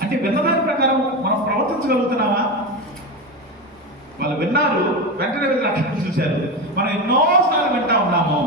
అంటే విన్నదాని ప్రకారం మనం ప్రవర్తించగలుగుతున్నామా? వాళ్ళు విన్నారు, వెంటనే వెళ్ళి రక్షణ చూశారు. మనం ఎన్నోసార్లు వింటా ఉన్నాము,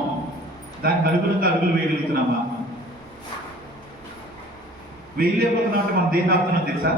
దానికి అనుగుణంగా అడుగులు వేయగలుగుతున్నామా? వేయలేకపోతున్నాం అంటే మనం దేన్ని ఆపుతున్నాం తెలుసా?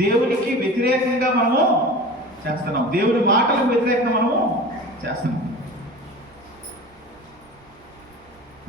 దేవునికి వ్యతిరేకంగా మనము చేస్తున్నాం, దేవుని మాటలకు వ్యతిరేకంగా మనము చేస్తున్నాం.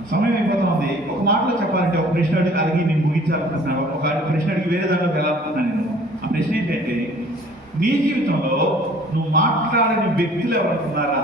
సమయం అయిపోతుంది. ఒక మాటలో చెప్పాలంటే, ఒక ప్రశ్న అడిగి నేను ముగించాలనుకుంటున్నాను. ఒక ప్రశ్న అడిగి వేరే దాంట్లోకి వెళ్ళాలనుకుంటున్నాను నేను. ఆ ప్రశ్న ఏంటంటే, నీ జీవితంలో నువ్వు మాట్లాడని వ్యక్తులు ఎవరున్నారా?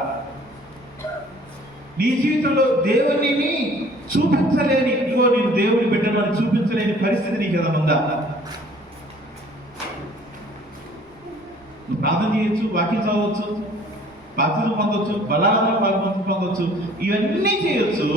నీ జీవితంలో దేవుని చూపించలేని, ఇదిగో నేను దేవుని బిడ్డలను చూపించలేని పరిస్థితి నీకు ఏదైనా ఉందా? నువ్వు ప్రార్థన చేయొచ్చు, వాక్యం చదవచ్చు, బాధ్యతలు పొందొచ్చు, బలాలలో పొందొచ్చు, ఇవన్నీ చేయొచ్చు.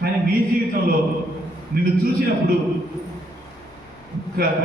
కానీ నీ జీవితంలో నిన్ను చూసినప్పుడు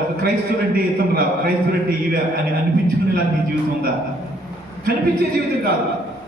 ఒక క్రైస్తవుడంటే ఇతను రా, క్రైస్తవుడంటే ఇవే అని అనిపించుకునేలా నీ జీవితం ఉందా? కనిపించే జీవితం కాదు,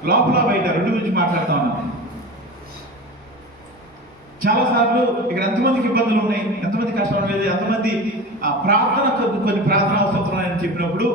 లోపల బయట రెండు గురించి మాట్లాడుతా ఉన్నాను. చాలాసార్లు ఇక్కడ ఎంతమందికి ఇబ్బందులు ఉన్నాయి, ఎంతమంది కష్టాలు లేదు, ఎంతమంది ప్రార్థన కొన్ని ప్రార్థన అవసరం చెప్పినప్పుడు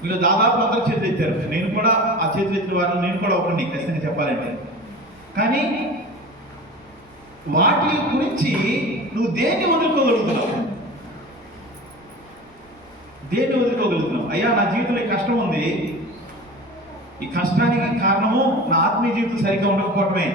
వీళ్ళు దాదాపు అందరూ చేతులు ఎత్తారు. నేను కూడా ఆ చేతులు ఎత్తిన వారిని నేను కూడా ఒకటి ఖచ్చితంగా చెప్పాలంటే. కానీ వాటి గురించి నువ్వు దేన్ని వదులుకోగలుగుతున్నావు? అయ్యా నా జీవితంలో కష్టం ఉంది, ఈ కష్టానికి కారణము నా ఆత్మీయ జీవితం సరిగ్గా ఉండకపోవటమే.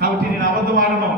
కాబట్టి నేను అబద్ధం ఆడను,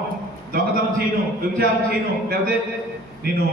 దొంగతనం చేయను, వ్యభిచారం చేయను, లేకపోతే నేను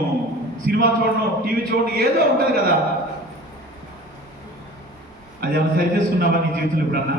సినిమా చూడను, టీవీ చూడను, ఏదో ఉంటుంది కదా. అది ఏమైనా సరి చేసుకున్నావా నీ జీవితంలో ఎప్పుడన్నా?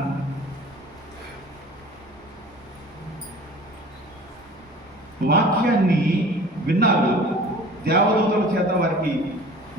వాక్యాన్ని విన్నారు, దేవదూతల చేత వారికి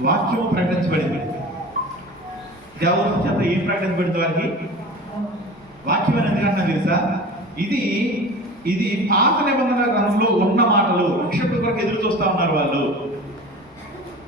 వాక్యము ప్రకటించబడింది. దేవదూతల చేత ఏం ప్రకటించబడింది వారికి? వాక్యం అని ఎందుకంటున్నా తెలుసా? ఇది పాత నిబంధన గ్రంథంలో ఉన్న మాటలు. రక్షకుల కొరకు ఎదురు చూస్తా ఉన్నారు వాళ్ళు.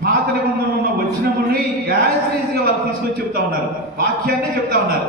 పాత నిబంధనలో ఉన్న వచనముని యాజ్గా వాళ్ళు తీసుకొని చెప్తా ఉన్నారు, వాక్యాన్నే చెప్తా ఉన్నారు.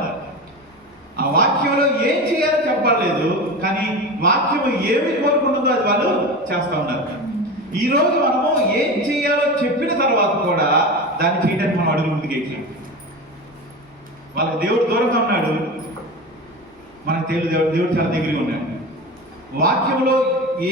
ఆ వాక్యంలో ఏం చేయాలో చెప్పలేదు, కానీ వాక్యము ఏమి కోరుకుంటుందో అది వాళ్ళు చేస్తా ఉన్నారు. ఈ రోజు మనము ఏం చేయాలో చెప్పిన తర్వాత కూడా దాన్ని చేయడానికి మనం అడుగులు ముందుకేసి, వాళ్ళకి దేవుడు దూరంగా ఉన్నాడు, మనకు దేవుడు చాలా దగ్గరగా ఉన్నాడు. వాక్యంలో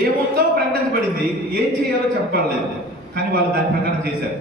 ఏముందో ప్రకటించబడింది, ఏం చేయాలో చెప్పలేదు, కానీ వాళ్ళు దాని ప్రకారం చేశారు.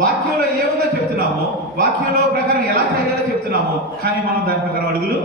వాక్యంలో ఏముందో చెప్తున్నాము, వాక్యంలో ప్రకారం ఎలా చేయాలో చెప్తున్నాము, కానీ మనం దాని ప్రకారం అడుగులు.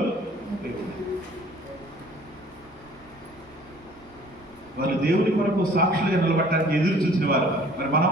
వాళ్ళు దేవుని కొరకు సాక్షులుగా నిలబడటానికి ఎదురు చూసిన వారు. మరి మనం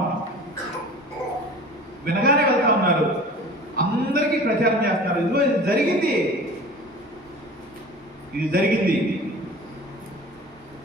వినగానే వెళ్తా ఉన్నారు, అందరికీ ప్రచారం చేస్తున్నారు, ఇదిగో ఇది జరిగింది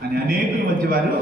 అని అనేకుల మధ్య వారు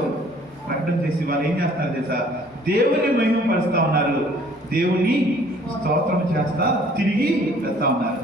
ప్రకటన చేసి వాళ్ళు ఏం చేస్తున్నారు తెలుసా? దేవుని మహిమపరుస్తా ఉన్నారు, దేవుని స్తోత్రం చేస్తా తిరిగి వెళ్తా ఉన్నారు.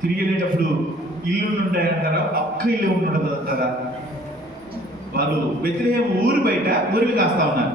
తిరిగి వెళ్ళేటప్పుడు ఇల్లు ఉంటాయంటారా? ఒక్క ఇల్లు ఉండదు కదా. వాళ్ళు బెత్లెహేం ఊరు బయట ఊరిని కాస్తా ఉన్నారు.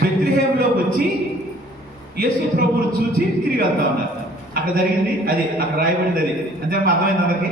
బెత్లెహేంలోకి వచ్చి యేసు ప్రభువును చూచి తిరిగి వెళ్తా ఉన్నారు. అక్కడ జరిగింది అది, అక్కడ రాయబడింది అది. అంతే అర్థమైంది అందరికి?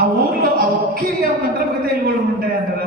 ఆ ఊర్లో ఆ ఒక్క ఏరియా ఉందంటారా? మిగతా ఇల్లు కూడా ఉంటాయంటారా?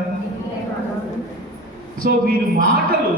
సో వీరి మాటలు,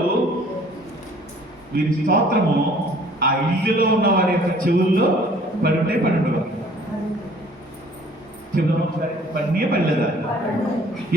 వీరి స్తోత్రము ఆ ఇల్లులో ఉన్న వారి యొక్క చెవుల్లో పడుంటే పడుండేవారు. చెబుదాం ఒకసారి, పడలేదా?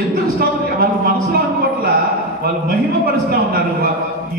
ఎందుకు స్తోత్రం? వాళ్ళ మనసులో అనుకోవట్ల వాళ్ళు మహిమపరుస్తూ ఉన్నారు.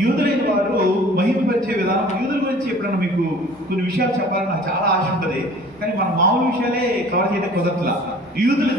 యూదులైన వారు మహిమపరిచే విధానం. యూదుల గురించి ఎప్పుడన్నా మీకు కొన్ని విషయాలు చెప్పాలని నాకు చాలా ఆశ ఉంటుంది, కానీ మన మామూలు విషయాలే కవర్ చేయడం కుదరట్లా. యూదుల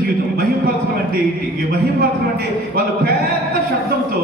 జీవితం మహిమపరచడం అంటే ఏంటి? ఈ మహిమపరచడం అంటే వాళ్ళు పెద్ద శబ్దంతో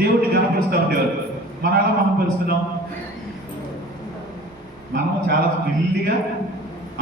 దేవుడిని గణపరుస్తూ ఉండేవారు. మనం ఎలా మహిమపరుస్తున్నాం? మనం చాలా పిల్లిగా,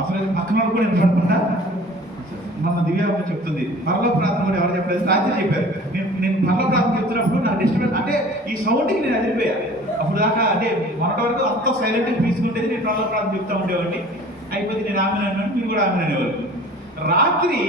అసలు పక్కన కూడా ఎందుకుంటా. మన దివ్యాత్మ చెప్తుంది పరలోక ప్రార్థన కూడా ఎవరు చెప్పలేదు, రాత్రి చెప్పారు. నేను పరలోక ప్రార్థన చెప్తున్నప్పుడు నాకు డిస్టర్బెన్స్ అంటే ఈ సౌండ్కి నేను అదిరిపోయా. అప్పుడు దాకా అంటే మొన్నటి వరకు అంతా సైలెంట్గా తీసుకుంటేది. నేను పరలోక ప్రార్థన చెప్తా ఉండేవాడిని, అయిపోతే నేను ఆమె అన్నాను, మీరు కూడా ఆమె అనేవారు. రాత్రి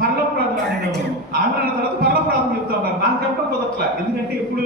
పరలోక ప్రార్థన నేను ఆమె అన్న తర్వాత పరలోక ప్రార్థన చెప్తా ఉన్నారు. నాకు చెప్పడం కుదరట్లా, ఎందుకంటే ఇప్పుడు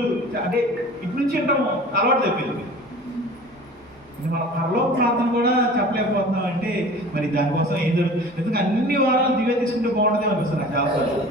నుంచి వింటాము అలవాటు తప్పింది. మన పరలోక ప్రార్థన కూడా చెప్పలేకపోతున్నాం అంటే మరి దానికోసం ఏం జరుగుతుంది? ఎందుకంటే అన్ని వారాలు దివ్య తీసుకుంటే బాగుంటుంది అనిపిస్తుంది నాకు చాలాసార్లు.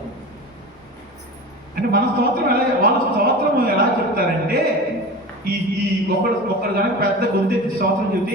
అంటే మన స్తోత్రం వాళ్ళ స్తోత్రం ఎలా చెప్తారంటే ఈ ఒకడు కనుక పెద్ద గొంతెత్తి స్తోత్రం చెప్తే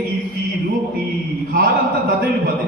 ఈ హాల్ అంతా దద్దరిల్లిపోద్ది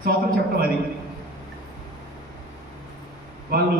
స్తోత్రం చెప్పడం. అది వాళ్ళు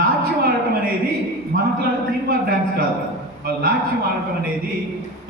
నాట్యం ఆడటం అనేది మనకులాగా తీర్మార్ డాన్స్ కాదు. వాళ్ళు నాట్యం ఆడటం అనేది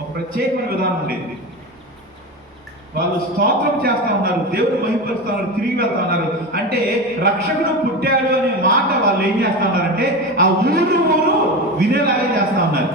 ఒక ప్రత్యేకమైన విధానం ఉండేది. వాళ్ళు స్తోత్రం చేస్తా ఉన్నారు, దేవుడు మహిమపరుస్తా ఉన్నారు, తిరిగి వెళ్తా ఉన్నారు. అంటే రక్షకుడు పుట్టాడు అనే మాట వాళ్ళు ఏం చేస్తా ఉన్నారంటే ఆ ఊరు వినేలాగా చేస్తా ఉన్నారు.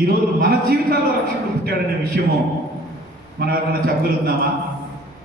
ఈరోజు మన జీవితాల్లో రక్షకుడు పుట్టాడనే విషయము మనం ఎవరైనా చెప్పగలుగుతున్నామా?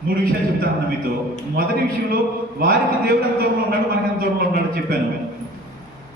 3 విషయాలు చెప్తాను మీతో. మొదటి విషయంలో వారికి దేవుడు ఎంత దూరంలో ఉన్నాడు, మనకి ఎంత దూరంలో ఉన్నాడు చెప్పాను.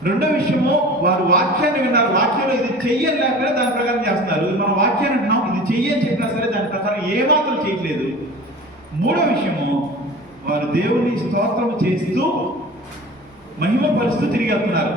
రెండో విషయము, వారు వాక్యాన్ని విన్నారు, వాక్యంలో ఇది చెయ్యని లేకపోతే దాని ప్రకారం చేస్తున్నారు. మనం వాక్యాన్ని అంటున్నాం, ఇది చెయ్యని చెప్పినా సరే దాని ప్రకారం ఏమాత్రం చేయట్లేదు. మూడో విషయము, వారు దేవుని స్తోత్రం చేస్తూ మహిమపరుస్తూ తిరిగి వెళ్తున్నారు.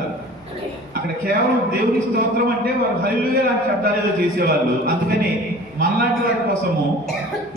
అక్కడ కేవలం దేవుని స్తోత్రం అంటే వారు హల్లెలూయా లాంటి శబ్దాలు ఏదో చేసేవాళ్ళు. అందుకని మనలాంటి వాటి కోసము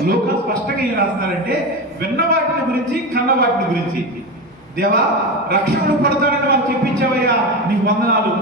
లోకా స్పష్టంగా ఏం రాస్తున్నారంటే విన్న వాటిని గురించి, కన్న వాటిని గురించి. దేవా, రక్షకుడు పడతాడని మాకు చెప్పించావయ్యా, నీకు వందనాలు.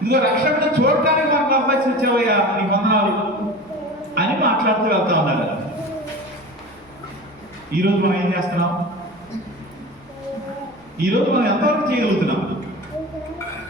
ఇదిగో రక్షకుడు చూడటానికి మాకు అవకాశం ఇచ్చావయ్యా, నీకు వందనాలు అని మాట్లాడుతూ వెళ్తా ఉన్నారు. ఈరోజు మనం ఏం చేస్తున్నాం? ఈరోజు మనం ఎంతవరకు చేయగలుగుతున్నాం?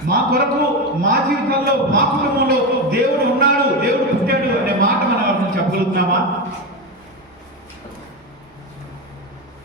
మా కొరకు, మా జీవితాల్లో, మా కుటుంబంలో దేవుడు ఉన్నాడు, దేవుడు పుట్టాడు అనే మాట మనం చెప్పగలుగుతున్నామా?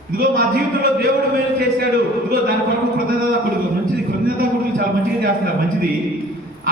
ఇదిగో మా జీవితంలో దేవుడు మేలు చేశాడు, ఇదిగో దాని కొరకు కృతజ్ఞతా గుడుగు మంచిది, కృతజ్ఞతా గుడుగులు చాలా మంచిగా చేస్తున్నారు, మంచిది.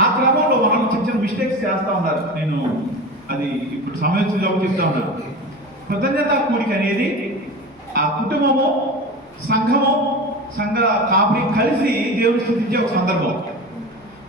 ఆ క్రమంలో మనం చిన్న చిన్న మిస్టేక్స్ చేస్తూ ఉన్నారు. నేను అది ఇప్పుడు సమయం కాబట్టి చెప్తా ఉన్నాను. కృతజ్ఞతా కూడిక అనేది ఆ కుటుంబము, సంఘము, సంఘ కాపరి కలిసి దేవుని స్తుతించే ఒక సందర్భం.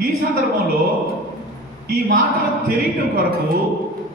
ఈ సందర్భంలో ఈ మాటలు తెలియటం కొరకు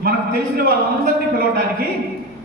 మనకు తెలిసిన వాళ్ళందరినీ పిలవడానికి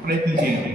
ప్రయత్నం చేయండి.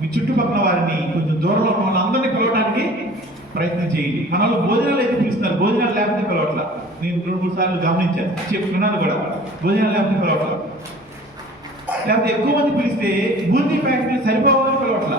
మీ చుట్టుపక్కల వారిని, కొంచెం దూరంలో ఉన్న వాళ్ళందరినీ పిలవడానికి ప్రయత్నం చేయండి. మనలో భోజనాలు అయితే పిలుస్తున్నారు, భోజనాలు లేకపోతే పిలవట్ల. నేను 2-3 సార్లు గమనించాను, చెప్తున్నాను కూడా, భోజనాలు లేకపోతే పిలవట్ల. లేకపోతే ఎక్కువ మంది పిలిస్తే బూందీ ప్యాకెట్లు సరిపోవాలని పిలవట్ల.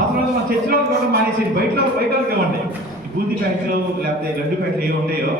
అవసరం మన చర్చిలో కూడా మానేసేది, బయట వాళ్ళకి ఇవ్వండి. బూందీ ప్యాకెట్లు లేకపోతే లడ్డు ప్యాకెట్లు ఏమి ఉంటాయో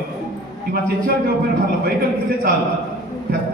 ఇవి మన చర్చి వాళ్ళకి ఇవ్వకపోయినా పర్లేదు, బయట వాళ్ళకి ఇస్తే చాలు.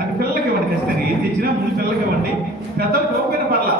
అంటే పిల్లలకి ఇవ్వండి, ఖచ్చితంగా ఏం తెచ్చినా ముందు పిల్లలకి ఇవ్వండి. పెద్దలకు ఇవ్వకపోయినా పర్లా,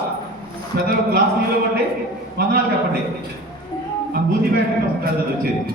పెద్దలు గ్లాస్ నీళ్ళు ఇవ్వండి, వందనాలు చెప్పండి. మన బూందీ ప్యాకెట్ వస్తుంది అది వచ్చేది.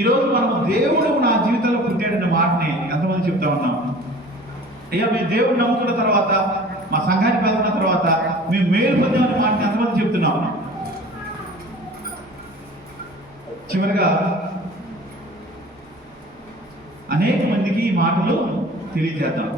ఈరోజు మనం దేవుడు నా జీవితంలో పుట్టాడన్న మాటని ఎంతమంది చెప్తా ఉన్నాం? అయ్యా మేము దేవుడు నమ్ముకున్న తర్వాత, మా సంఘానికి వెళ్తున్న తర్వాత మేము మేలు పొందామని మాటని ఎంతమంది చెప్తున్నాం? చివరిగా అనేక మందికి ఈ మాటలు తెలియజేద్దాం.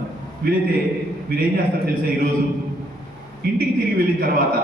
మీరేం చేస్తారో తెలుసా? ఈరోజు ఇంటికి తిరిగి వెళ్ళిన తర్వాత,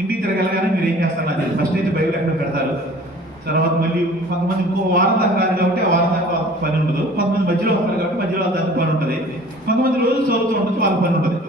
ఇంటికి తిరగలగానే మీరు ఏం చేస్తారు నాకు తెలుసు. ఫస్ట్ అయితే బైబిల్ ఎక్కడ పెడతారు, తర్వాత మళ్ళీ కొంతమంది ఇంకో వారం దాకా రాదు కాబట్టి ఆ వారం దాకా పని ఉండదు. కొంతమంది మధ్యలో వస్తారు కాబట్టి మధ్యలో దాకా పని ఉంటుంది. కొంతమంది రోజు చదువుతూ ఉంటుంది, వాళ్ళ పని ఉంటుంది.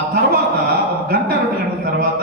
ఆ తర్వాత 1 గంట 2 గంటల తర్వాత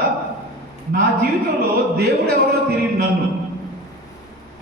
నా జీవితంలో దేవుడు ఎవరో తెలియదు నన్ను,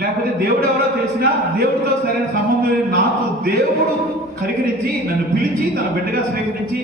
లేకపోతే దేవుడు ఎవరో తెలిసినా దేవుడితో సరైన సంబంధం నాకు దేవుడు కరికరించి నన్ను పిలిచి తన బిడ్డగా స్వీకరించి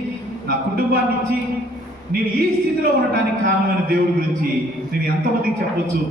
నా కుటుంబాన్ని ఇచ్చి నేను ఈ స్థితిలో ఉండటానికి కారణమైన దేవుడి గురించి నేను ఎంతమందికి చెప్పొచ్చు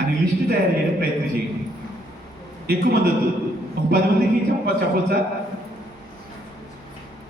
అని లిస్టు తయారు చేయడం ప్రయత్నం చేయండి. ఎక్కువ మంది వద్దు, ఒక 10 మందికి చెప్పొచ్చా?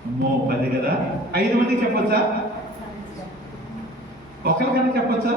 అమ్మో 10 కదా, 5 మందికి చెప్పొచ్చా? ఒకరికైనా చెప్పొచ్చా?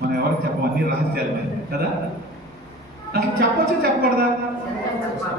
మనం ఎవరికి చెప్పం, అన్ని రహస్యాలు కదా. అసలు చెప్పొచ్చా చెప్పకూడదా?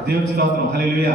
దేవుని స్తోత్రం, హల్లెలూయా.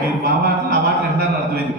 మీరు మా మాటలు నా మాటలు విన్నారని అర్థమైంది.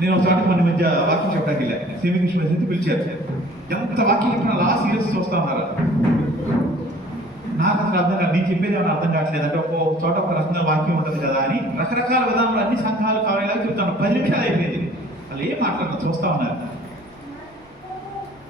నేను ఒకసారి మన మధ్య వాక్యం చెప్పడానికి వెళ్ళాను, సెమికృష్ణ పిలిచారు. ఎంత వాక్యం చెప్పినా అలా సీరియస్ చూస్తా ఉన్నారు. నాకు అసలు అర్థం కాదు, నేను చెప్పేది ఏమైనా అర్థం కావట్లేదు. అంటే ఒక్కో చోట ఒక రకంగా వాక్యం ఉంటుంది కదా అని రకరకాల విధానంలో అన్ని సంఘాలు కావాలని చెప్తాను. 10 నిమిషాలు అయిపోయింది, వాళ్ళు ఏం మాట్లాడుతూ చూస్తా ఉన్నారు.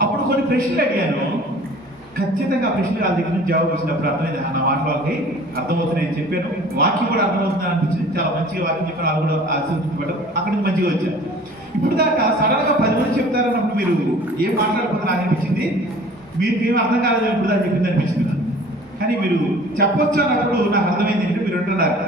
అప్పుడు కొన్ని ప్రశ్నలు అడిగాను. ఖచ్చితంగా ప్రశ్నలు వాళ్ళ దగ్గర నుంచి జవాబు వచ్చినప్పుడు అర్థమైంది, నా మాట వాళ్ళకి అర్థమవుతున్నాయని చెప్పాను. వాక్యం కూడా అర్థమవుతుందని అనిపించింది. చాలా మంచిగా వాక్యం చెప్పాను, వాళ్ళు కూడా ఆశీర్వదించబడ్డారు. అక్కడి నుంచి మంచిగా వచ్చాను. ఇప్పుడు దాకా సడన్గా 10 మంది చెప్తారన్నప్పుడు మీరు ఏం మాట్లాడకపోతే నాకు అనిపించింది, మీకు ఏం అర్థం కాలేదు ఇప్పుడు దాకా చెప్పింది అనిపించింది. కానీ మీరు చెప్పొచ్చు అన్నప్పుడు నాకు అర్థమైంది ఏంటంటే మీరు ఉంటున్నారు.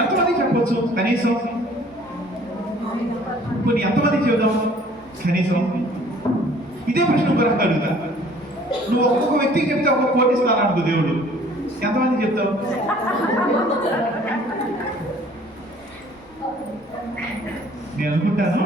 ఎంతమంది చెప్పొచ్చు కనీసం? కొన్ని ఎంతమంది చెబుదాం కనీసం? ఇదే ప్రశ్న కొరకు అడుగుతా. నువ్వు ఒక్కొక్క వ్యక్తికి చెప్తే ఒక్కొక్క కోటి ఇస్తాను అనుకో దేవుడు, ఎంతమంది చెప్తావు? నేను అనుకుంటాను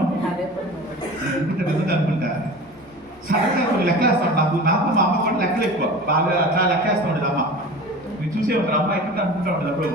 అనుకుంటా సడన్గా కొన్ని లెక్కలేస్తాను. నాకు మా అమ్మ కూడా లెక్కలు ఎక్కువ, బాగా చాలా లెక్కేస్తూ ఉండేది అమ్మ. మీరు చూసే ఉంటారు, అమ్మ ఎక్కడ అనుకుంటా ఉండేది అప్పుడు.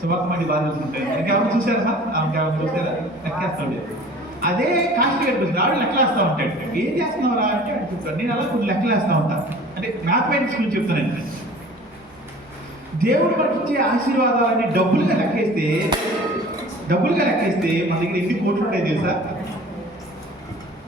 సుభాకమండి బాగా చూసుకుంటాయి. ఇంకెవరు చూసారా సార్? ఇంకెవరు చూసారా? లెక్కేస్తూ ఉండేది. అదే కాస్ట్ గడిపోతుంది, ఆవిడ లెక్కలేస్తూ ఉంటాడు. ఏం చేస్తున్నావురా అంటే చెప్తాను. నేను అలా కొన్ని లెక్కలేస్తూ ఉంటాను. అంటే మ్యాథమెటిక్స్ గురించి చెప్తానండి. దేవుడు మనకి ఇచ్చే ఆశీర్వాదాలని డబ్బులుగా లెక్కేస్తే మన దగ్గర ఎన్ని కోట్లు ఉంటాయి తెలుసా?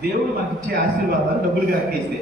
దేవుడు మనకి ఇచ్చే ఆశీర్వాదాలు డబ్బులుగా లెక్కేస్తే,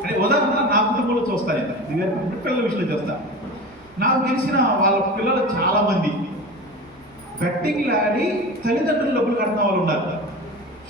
అంటే ఉదాహరణ నా కుటుంబంలో చూస్తాను. నేను పిల్లల విషయంలో చూస్తాను. నాకు తెలిసిన వాళ్ళ పిల్లలు చాలా మంది బెట్టింగ్లు ఆడి తల్లిదండ్రులు డబ్బులు కడుతున్న వాళ్ళు ఉన్నారు.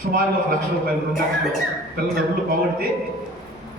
సుమారుగా 1 లక్ష రూపాయలు 2 లక్షలు పిల్లల డబ్బులు పోగొడితే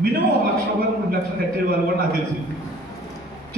మినిమం 1 లక్ష రూపాయలు 2 లక్షలు కట్టే వాళ్ళు కూడా నాకు తెలుసు.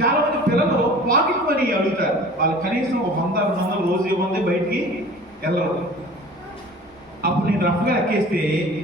చాలా మంది పిల్లలు పాకెట్ మనీ అడుగుతారు. వాళ్ళు కనీసం 100-200 రోజు ఇవ్వండి బయటికి వెళ్ళరు. అప్పుడు నేను రఫ్గా లెక్కేస్తే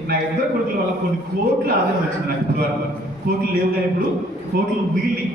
నా 2 కొడుకుల వల్ల కొన్ని కోట్ల ఆదాయం వచ్చింది నాకు. ఇప్పుడు వరకు కోట్లు లేవు కానీ ఇప్పుడు కోట్లు మిగిలి,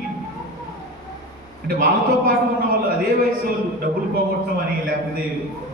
అంటే వాళ్ళతో పాటు ఉన్న వాళ్ళు అదే వయసు డబ్బులు పోగొట్టడం అని, లేకపోతే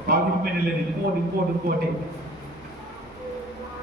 పాకెట్ మనీ లేని ఇంకోటి.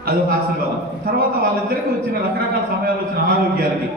అదొక ఆశీర్వాదం. తర్వాత వాళ్ళిద్దరికి వచ్చిన రకరకాల సమయాలు వచ్చిన అనారోగ్యాలకి,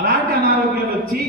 అలాంటి అనారోగ్యాలు వచ్చి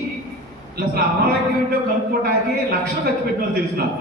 అసలు అనారోగ్యం ఏంటో కనుక్కోవటానికి లక్షలు ఖర్చు పెట్టిన వాళ్ళు తెలుసు. నాకు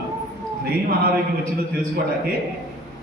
ఏం అనారోగ్యం వచ్చిందో తెలుసుకోవటానికి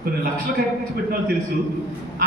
కొన్ని లక్షలు ఖర్చు పెట్టిన వాళ్ళు తెలుసు.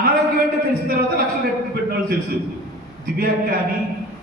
అనారోగ్యం ఏంటో తెలిసిన తర్వాత లక్షలు ఖర్చు పెట్టిన వాళ్ళు తెలుసు. దివ్యాకి కానీ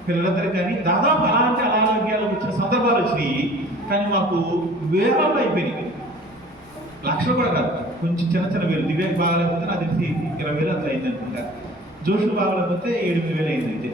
పిల్లలందరికీ కానీ దాదాపు అలాంటి అనారోగ్యాలు వచ్చిన సందర్భాలు వచ్చినాయి. కానీ మాకు వేలలో అయిపోయినాయి. లక్షలు కూడా కాదు, కొంచెం చిన్న చిన్న వేలు. దివ్యాకి బాగాలేకపోతే నాకు తెలిసి 20,000 అట్లా అయింది అనుకుంటా. జోషులు బాగాలేకపోతే 7,000 అయింది. అయితే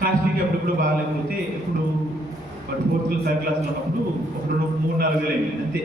కాస్ట్లీకి అప్పుడప్పుడు బాగాలేకపోతే ఇప్పుడు వాడు 4th క్లాస్ 3rd క్లాస్లో ఉన్నప్పుడు ఒక 3-4 వేలు అయింది అంతే.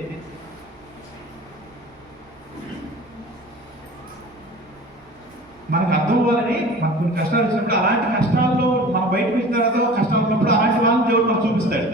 మనకు అర్థం అవ్వాలని మనకు కొన్ని కష్టాలు వచ్చినప్పుడు, అలాంటి కష్టాల్లో మనం బయటకు వచ్చిన తర్వాత కష్టాలు ఉన్నప్పుడు అలాంటి వాళ్ళని దేవుడు మనకు చూపిస్తాడు.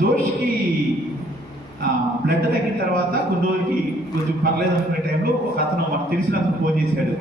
జోష్కి బ్లడ్ తగ్గిన తర్వాత కొన్ని రోజులకి కొంచెం పర్లేదు అనుకునే టైంలో ఒక అతను మనకు తెలిసిన అతను ఫోన్ చేశాడు.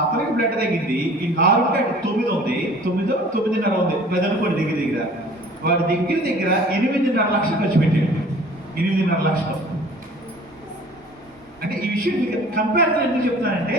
అతనికి బ్లడ్ తగ్గింది. ఈ 6 ఉంటే 9 ఉంది, 9.5 ఉంది ప్రజలకోటి దగ్గర. వాడి దగ్గర 8.5 లక్షలు ఖర్చు పెట్టాడు. 8.5 లక్షలు. అంటే ఈ విషయం కంపారిజన్ ఎందుకు చెప్తానంటే,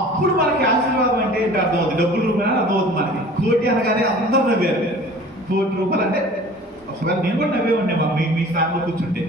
అప్పుడు మనకి ఆశీర్వాదం అంటే ఏంటి అర్థం అవుతుంది. డబ్బుల రూపాయలు అర్థం అవుతుంది మనకి. కోటి అనగానే అందరూ నవ్వారు. ₹1,00,00,000 అంటే ఒకవేళ నేను కూడా నవ్వే ఉండే మీ స్థానంలో కూర్చుంటే.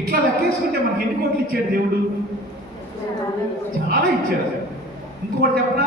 ఇట్లా లెక్కేసుకుంటే మనకి ఎన్ని కోట్లు ఇచ్చాడు దేవుడు? చాలా ఇచ్చాడు అసలు. ఇంకొకటి చెప్పనా,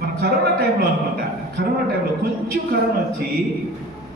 మన కరోనా టైంలో అనుకుంటా, కరోనా టైంలో కొంచెం కరోనా వచ్చి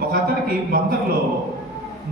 ఒక అతనికి బందర్లో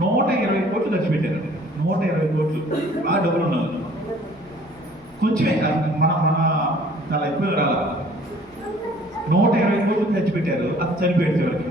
120 కోట్లు ఖర్చు పెట్టారు. 120 కోట్లు. బాగా డబ్బులు ఉన్నారు. కొంచెమే మన చాలా ఎక్కువ రాల. 120 కోట్లు ఖర్చు పెట్టారు. అది చనిపోయాడు చివరికి.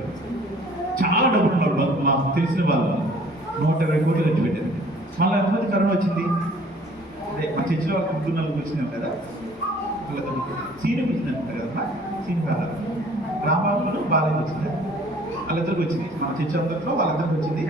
చాలా డబ్బులు ఉన్నాడు మాకు తెలిసిన వాళ్ళు. 120 కోట్లు ఖర్చు పెట్టారు. మళ్ళీ ఎంతమంది కరోనా వచ్చింది? అదే మా చర్చిలో వాళ్ళకి 3-4 వచ్చినాం కదా, సీనియర్ వచ్చిందంట కదా, సీనియర్ కాదు రాంబాబును బాలయ్య వచ్చింది. వాళ్ళిద్దరికి వచ్చింది. మన చర్చ అందరిలో వాళ్ళిద్దరికి వచ్చింది.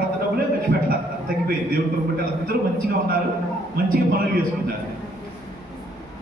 పెద్ద డబ్బులే ఖర్చు పెట్టాలి, తగ్గిపోయింది. దేవుడు కొనుక్కుంటే వాళ్ళిద్దరూ మంచిగా ఉన్నారు, మంచిగా పనులు చేసుకుంటారు.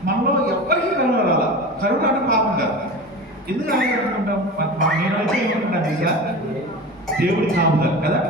మనలో ఎవరికి కరోనా రాలా. కరోనా అంటే పాపం కాదు. ఎందుకు రాయాలనుకుంటాం? నేనైతే ఏమనుకుంటాను తెలుసా, దేవుడి కాపుదల కదా,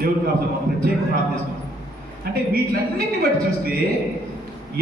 దేవుడి కాపుదల మనం ప్రత్యేక ప్రార్థిస్తాం. అంటే వీటిలన్నింటిని బట్టి చూస్తే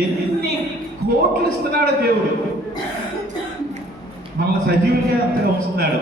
ఎన్ని కోట్లు ఇస్తున్నాడో దేవుడు, మనల్ని సజీవులుగా అంతగా ఉంచుతున్నాడు.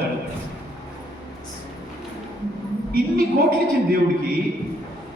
ఇన్ని కోట్లు ఇచ్చిన దేవుడికి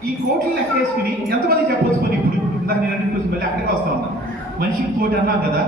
ఈ కోట్లు లెక్కేసుకుని ఎంతమంది చెప్పొచ్చుకొని, ఇప్పుడు ఇందాక నేను అన్ని కోసం మళ్ళీ అక్కడికి వస్తా ఉన్నాను. మనిషికి 1 కోటి అన్నాం కదా,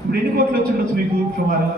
ఇప్పుడు ఎన్ని కోట్లు వచ్చి ఉండొచ్చు మీకు సుమారు?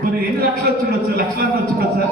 కొన్ని ఎన్ని లక్షలు వచ్చి ఉండొచ్చు? లక్షలాంటి వచ్చి ఉండొచ్చా?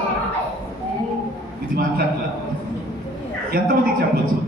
ఇది మాట్లాడలా. ఎంతమందికి చెప్పవచ్చు?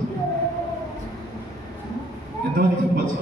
ఎంతమందికి చెప్పవచ్చు?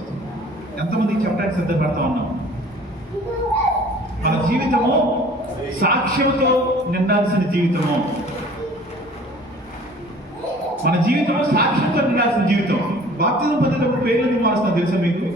ఎంతమందికి చెప్పడానికి సిద్ధపడతా ఉన్నాం? మన జీవితము సాక్ష్యంతో నిండాల్సిన జీవితము. మన జీవితం సాక్ష్యంతో నిండాల్సిన జీవితం. బాప్తిజం పొందేటప్పుడు పేర్లు ఎందుకు మారుస్తాం తెలుసా మీకు?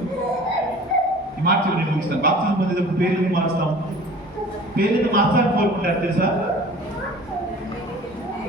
ఈ మాట నేను ముగిస్తాను. బాప్తిజం పొందేటప్పుడు పేర్లు ఎందుకు మారుస్తాం? పేర్లను మార్చాలని కోరుకుంటారు తెలుసా?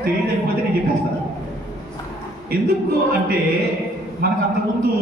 తెలియకపోతే నేను చెప్పేస్తాను. ఎందుకు అంటే, మనకు అంతకుముందు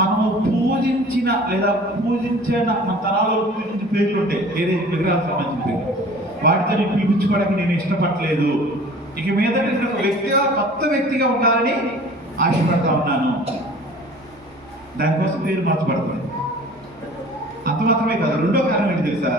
మనము పూజించిన లేదా పూజించిన మన తరాలలో పూజించిన పేర్లు ఉంటాయి, ఏదైతే విగ్రహాలకు సంబంధించిన పేర్లు. వాటితో నేను పిలిపించుకోవడానికి నేను ఇష్టపడలేదు. ఇక మీద నేను ఒక వ్యక్తిగా, కొత్త వ్యక్తిగా ఉండాలని ఆశపడతా ఉన్నాను. దానికోసం పేరు మార్చబడుతుంది. అంత మాత్రమే కాదు, రెండో కారణం ఏంటి తెలుసా?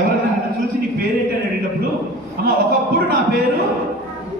ఎవరైనా నన్ను చూసి నీ పేరేంటి అని అడిగినప్పుడు, అమ్మ ఒకప్పుడు నా పేరు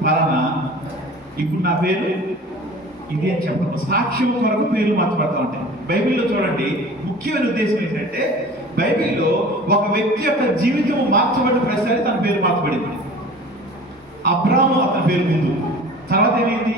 ఫలానా, ఇప్పుడు నా పేరు ఇది అని చెప్పడం. సాక్ష్యం కొరకు పేర్లు మార్చబడతా ఉంటాయి. బైబిల్లో చూడండి, ముఖ్యమైన ఉద్దేశం ఏంటంటే, బైబిల్లో ఒక వ్యక్తి యొక్క జీవితం మార్చబడిన ప్రతిసారి తన పేరు మార్చబడింది. అబ్రాహాము అతని పేరు ముందు, తర్వాత ఏమైంది?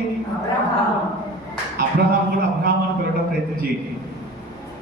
అబ్రహాం కూడా అబ్రహాం అని పిలవడం ప్రయత్నం చేయండి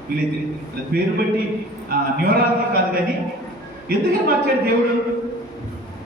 వీలైతే. పేరు బట్టి న్యూరాలజీ కాదు, కానీ ఎందుకని మార్చాడు దేవుడు?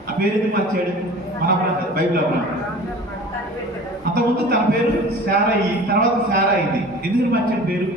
ఆ పేరు ఎందుకు మార్చాడు? మన అబ్రహాం కాదు, బైబిల్ అబ్రహాం. అంతకుముందు తన పేరు శారయి, తర్వాత శారా అయింది. ఎందుకని మార్చాడు పేరు?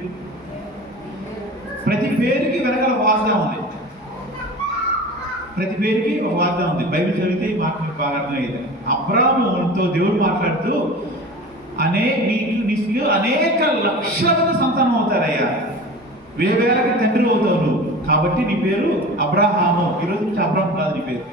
ప్రతి పేరుకి వెనకాల ఒక వాగ్దానం ఉంది. ప్రతి పేరుకి ఒక వాగ్దానం ఉంది. బైబిల్ చదివితే ఈ మాట మీకు బాగా అర్థమయ్యేది. అబ్రాహాముతో దేవుడు మాట్లాడుతూ, నీకు అనేక లక్షల సంతానం అవుతారయ్యా, వేవేలకి తండ్రి అవుతావు నువ్వు, కాబట్టి నీ పేరు అబ్రాహాము. ఈరోజు నుంచి అబ్రాహం కాదు నీ పేరు.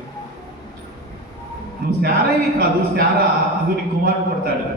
నువ్వు శారయి కాదు, శారా, నువ్వు నీ కుమారుడు కొడతాడు.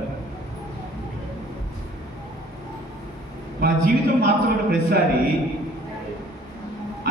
మన జీవితం మార్చబడిన ప్రతిసారి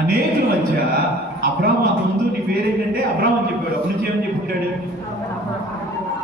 అనేకుల మధ్య అబ్రాహాము అంతకుముందు నీ పేరేంటంటే అబ్రాహాము అని చెప్పాడు. అప్పటి నుంచి ఏమని చెప్పుంటాడు?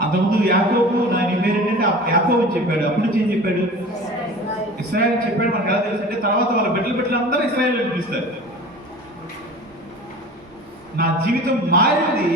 అంతకుముందు యాకోబు నీ పేరేంటంటే యాకోబు అని చెప్పాడు. అప్పటి నుంచి ఏం చెప్పాడు? ఇశ్రాయేల్ చెప్పాడు. మనకు ఎలా తెలుసు అంటే తర్వాత వాళ్ళ బిడ్డలు అందరూ ఇశ్రాయేల్ అని పిలుస్తారు. నా జీవితం మారింది,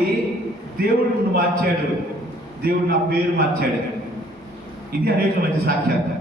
దేవుడు నన్ను మార్చాడు, దేవుడు నా పేరు మార్చాడు. ఇది అనేక మంచి సాక్ష్యాలు.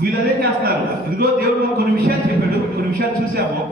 వీళ్ళు అదే చేస్తున్నారు. ఇదిగో దేవుడు కొన్ని విషయాలు చెప్పాడు, కొన్ని విషయాలు చూసాము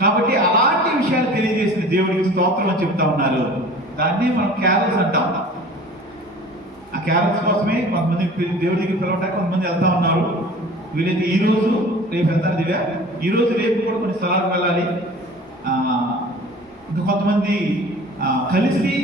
కాబట్టి అలాంటి విషయాలు తెలియజేసిన దేవుడికి స్తోత్రం అని చెప్తా ఉన్నారు. దాన్ని మనం క్యారల్స్ అంటాం. ఆ క్యారల్స్ కోసమే కొంతమంది దేవుడి దగ్గర పిలవడానికి కొంతమంది వెళ్తా ఉన్నారు. వీళ్ళైతే ఈ రోజు రేపు వెళ్తారు. దివ్య ఈ రోజు రేపు కూడా కొన్ని స్థలాలకు వెళ్ళాలి. ఇంకా కొంతమంది కలిసి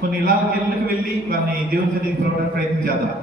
కొన్ని ఇళ్ళకి వెళ్ళి వాళ్ళని దేవుని సన్నిధికి పిలవడానికి ప్రయత్నం చేద్దాం.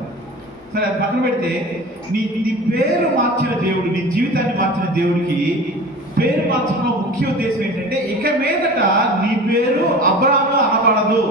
సరే, అది పక్కన పెడితే నీ పేరు మార్చిన దేవుడు, నీ జీవితాన్ని మార్చిన దేవుడికి పేరు మార్చడంలో ముఖ్య ఉద్దేశం ఏంటంటే ఇక మీదట నీ పేరు అబ్రాహాము అనబడదు.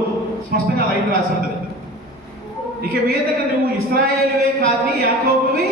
స్పష్టంగా లైన్ రాసి ఉంటుంది. ఇక మీదట నువ్వు ఇశ్రాయేలువే కాదు, యాకోబువి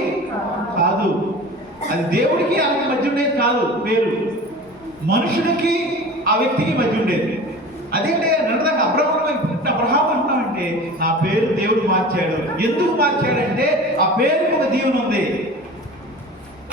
కాదు. అది దేవుడికి ఆయనకి మధ్య ఉండేది కాదు. పేరు మనుషులకి ఆ వ్యక్తికి మధ్య ఉండేది. అదేంటే నన్నదాకా అబ్రహాము అంటున్నామంటే నా పేరు దేవుడు మార్చాడు. ఎందుకు మార్చాడంటే ఆ పేరుకి ఒక దీవెన ఉంది.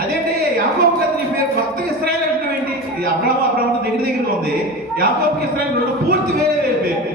అదేంటే యాకోబు కదా నీ పేరు, భక్తికి ఇశ్రాయేలు అంటున్నావు ఏంటి? ఇది అబ్రహాము దగ్గరగా ఉంది. యాకోబుకి ఇశ్రాయేలు రెండు పూర్తి వేరే పేరు.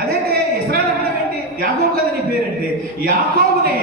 అదేంటే ఇశ్రాయేలు అంటున్నావు ఏంటి? యాకోబు కదా నీ పేరు అంటే యాకోబునే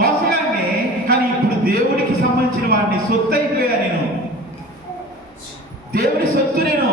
మోసగాన్ని, కానీ ఇప్పుడు దేవుడికి సంబంధించిన వాడిని, సొత్తు అయిపోయా నేను, దేవుడి సొత్తు నేను.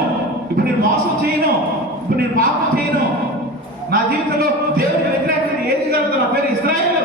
ఇప్పుడు నేను మోసం చేయను, ఇప్పుడు నేను పాపం చేయను. నా జీవితంలో దేవుడికి వ్యతిరేకంగా ఏది జరుగుతుందో నా పేరు ఇశ్రాయేలు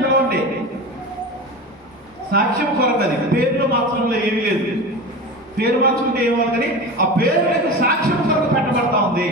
పిలవండి. సాక్ష్యం కొరకు అది. పేరులో మార్చడంలో ఏమీ లేదు. పేరు మార్చుకుంటే ఏమవుతుంది కానీ ఆ పేరు అనేది సాక్ష్యం కొరకు పెట్టబడతా ఉంది.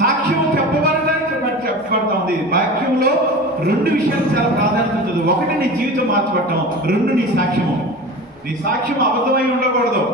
సాక్ష్యం చెప్పబడతా ఉంది. వాక్యంలో రెండు విషయాలు చాలా ప్రాధాన్యత ఉంటుంది. ఒకటి నీ జీవితం మార్చబడటం, రెండు నీ సాక్ష్యము. నీ సాక్ష్యం అబద్ధమై ఉండకూడదు.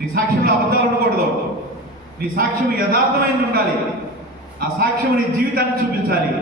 నీ సాక్ష్యంలో అబద్ధాలు ఉండకూడదు. నీ సాక్ష్యం యథార్థమైంది ఉండాలి. ఆ సాక్ష్యం నీ జీవితాన్ని చూపించాలి.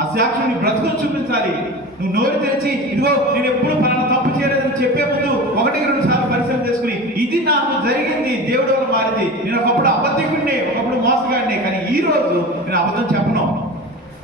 ఆ సాక్ష్యం నీ బ్రతుకును చూపించాలి. నువ్వు నోరు తెరిచి ఇదిగో నేను ఎప్పుడు పలానా తప్పు చేయలేదని చెప్పే ముందు 1-2 సార్లు పరిశీలన చేసుకుని ఇది నాకు జరిగింది, దేవుడు వల్ల మారింది. నేను ఒకప్పుడు అబద్ధికుడినే, ఒకప్పుడు మోసగాడినే, కానీ ఈ రోజు నేను అబద్ధం చెప్పను,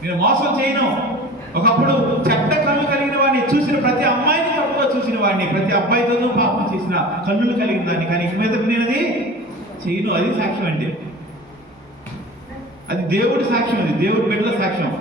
నేను మోసం చేయను. ఒకప్పుడు చెడ్డ కళ్ళు కలిగిన వాడిని, చూసిన ప్రతి అమ్మాయిని తప్పుగా చూసిన వాడిని, ప్రతి అబ్బాయితోనూ పాపం చేసిన కన్నులు కలిగిన దాన్ని, కానీ ఇక మీద నేను అది చేయను. అది సాక్ష్యం అంటే అది దేవుడి సాక్ష్యం. అది దేవుడి బిడ్డల సాక్ష్యం.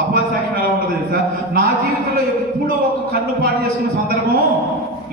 అపవాద సాక్ష్యం ఎలా ఉంటుంది తెలుసా? నా జీవితంలో ఎప్పుడూ ఒక కన్ను పాడు చేసుకున్న సందర్భం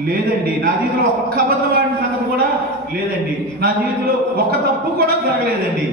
లేదండి. నా జీవితంలో ఒక్క అబద్ధం ఆడిన సంగతి కూడా లేదండి. నా జీవితంలో ఒక్క తప్పు కూడా జరగలేదండి.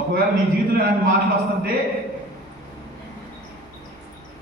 ఒకవేళ నీ జీవితంలో ఇలాంటి మాటలు వస్తుంటే,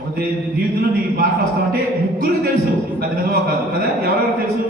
ఒక జీవితంలో నీ మాటలు వస్తామంటే ముగ్గురికి తెలుసు అది నిజమో కాదు కదా. ఎవరెవరికి తెలుసు?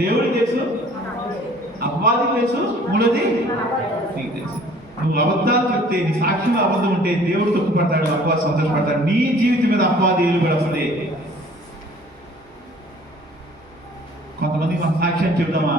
దేవుడికి తెలుసు, అపవాదికి తెలుసు, మూడోది నీకు తెలుసు. నువ్వు అబద్ధాలు చెప్తే, నీ సాక్ష్యంలో అబద్ధం ఉంటే దేవుడు దుఃఖపడతాడు, అపవాది సంతోషపడతాడు. నీ జీవితం మీద అపవాది ఏలుబడి వస్తుంది. కొంతమందికి మన సాక్ష్యాన్ని చెబుదామా?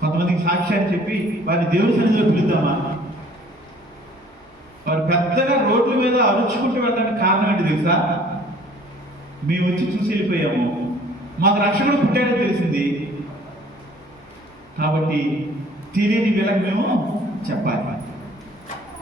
కొంతమందికి సాక్ష్యాన్ని చెప్పి వారిని దేవుడి సన్నిధిలో పిలుద్దామా? వారు పెద్దగా రోడ్ల మీద అరుచుకుంటూ వెళ్ళడానికి కారణం ఏంటి తెలుసా? మేము వచ్చి చూసి వెళ్ళిపోయాము, మాకు రక్షకుడు పుట్టాడని తెలిసింది కాబట్టి తెలియని వీళ్ళకి మేము చెప్పాలి.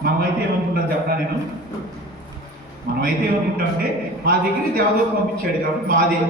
మనమైతే ఏమనుకుంటాం చెప్పరా? మనమైతే ఏమనుకుంటామంటే మా దగ్గరికి దేవదూత పంపించాడు కాబట్టి మాదే,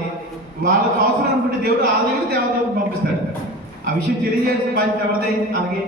వాళ్ళకి అవసరం అనుకుంటే దేవుడు వాళ్ళ దగ్గర దేవదూత పంపిస్తాడు. ఆ విషయం తెలియజేసిన బాధ్యత ఎవరిదే? అలాగే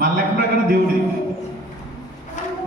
మన లెక్క ప్రకారం దేవుడి.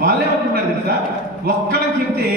వాళ్ళే అనుకుంటారు తెలుసా? ఒక్కరికి చెప్తే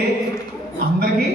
అందరికీ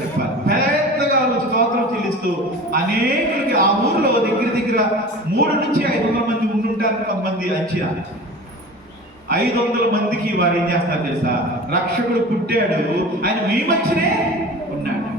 చెప్పాలి. పెద్దగా స్తోత్రం చెల్లిస్తూ అనేకులకి ఆ ఊరిలో దగ్గర 300 నుంచి 500 మంది ఉండుంటారు. కొంతమంది అంచనా 500 మందికి వారు ఏం చేస్తారు తెలుసా? రక్షకుడు పుట్టాడు, ఆయన మీ మధ్యనే ఉన్నాడు.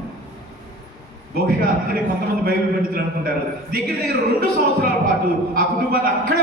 బహుశా అందుకనే కొంతమంది బైబిల్ పండితులు అనుకుంటారు దగ్గర 2 సంవత్సరాల పాటు ఆ కుటుంబాన్ని అక్కడే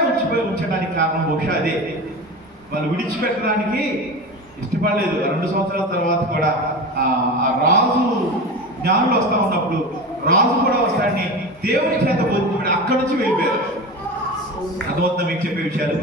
ఉంచడానికి కారణం బహుశా అదే. వాళ్ళు విడిచిపెట్టడానికి ఇష్టపడలేదు. 2 సంవత్సరాల తర్వాత కూడా ఆ రాజు జ్ఞానులు వస్తా ఉన్నప్పుడు రాజు కూడా వస్తాడని దేవుని చేత బోధించబడి అక్కడి నుంచి వెళ్ళిపోయారు. అర్థమవుతుందా మీకు చెప్పే విషయాలు?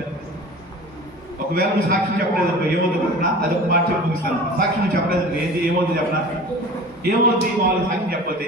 ఒకవేళ నువ్వు సాక్ష్యం చెప్పలేదు అనుకో, ఏమవుతుంది చెప్పినా అది ఒక మాట చెప్పి ముగిస్తాను. సాక్ష్యం నువ్వు చెప్పలేదు ఏంటి ఏమవుతుంది చెప్పనా? ఏమవుతుంది వాళ్ళు సాక్ష్యం చెప్పకపోతే?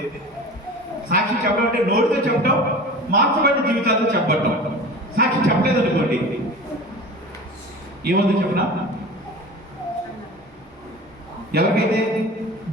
సాక్ష్యం చెప్పడం అంటే నోటితో చెప్పడం, మార్చబడిన జీవితాలతో చెప్పడం. సాక్ష్యం చెప్పలేదు అనుకోండి ఏమవుతుంది చెప్పనా? ఎవరికైతే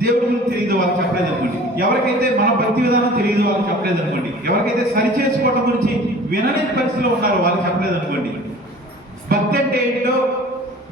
దేవుడి గురించి తెలియదు వాళ్ళకి చెప్పలేదు అనుకోండి, ఎవరికైతే మన భక్తి విధానం తెలియదు వాళ్ళకి చెప్పలేదు అనుకోండి, ఎవరికైతే సరి చేసుకోవడం గురించి వినలేని పరిస్థితిలో ఉన్నారో వాళ్ళకి చెప్పలేదు అనుకోండి, భక్తి అంటే ఏంటో,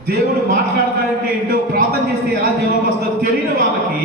దేవుడు మాట్లాడతాడంటే ఏంటో, ప్రార్థన చేస్తే ఎలా జవాబు వస్తుందో తెలియని వాళ్ళకి,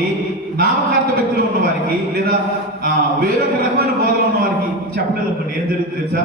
నామకార్థ వ్యక్తులు ఉన్న వారికి లేదా వేరొక రకమైన బోధలు ఉన్న వారికి చెప్పలేదు అనుకోండి, ఏం జరుగుతుంది తెలుసా?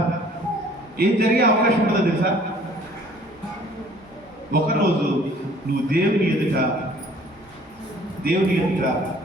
ఏం జరిగే అవకాశం ఉంటుందో తెలుసా? ఒకరోజు నువ్వు దేవుని ఎదుట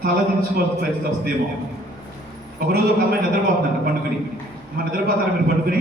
తల దించుకోవాల్సిన పరిస్థితి వస్తేమో. ఒకరోజు ఒక అమ్మాయి నిద్రపోతుందంట పండుకుని. మా నిద్రపోతారా మీరు పండుకుని?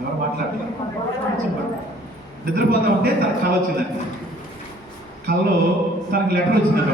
ఎవరు మాట్లాడతారు? నిద్రపోతా ఉంటే తనకు కళ వచ్చిందంట. కళలో తనకి లెటర్ వచ్చిందంట.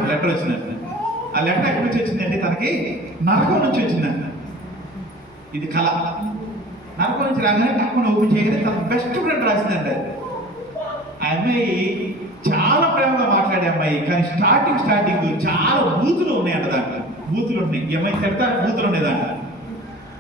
ఆ లెటర్ ఎక్కడి నుంచి వచ్చిందంటే తనకి నరకం నుంచి వచ్చిందంట. ఇది కళ. నరకం నుంచి రాగానే టక్కున ఓపెన్ చేయగానే తన బెస్ట్ ఫ్రెండ్ రాసిందంట. ఆ అమ్మాయి చాలా ప్రేమగా మాట్లాడే అమ్మాయి, కానీ స్టార్టింగ్ చాలా బూతులు ఉన్నాయంట. దాంట్లో బూతులు ఉన్నాయి. ఈ అమ్మాయి తిడతా బూతులు ఉండేదంట.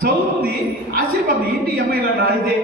చదువుతుంది, ఆశ్చర్యపడుతుంది, ఏంటి ఈ అమ్మాయి ఇలా రాయితే,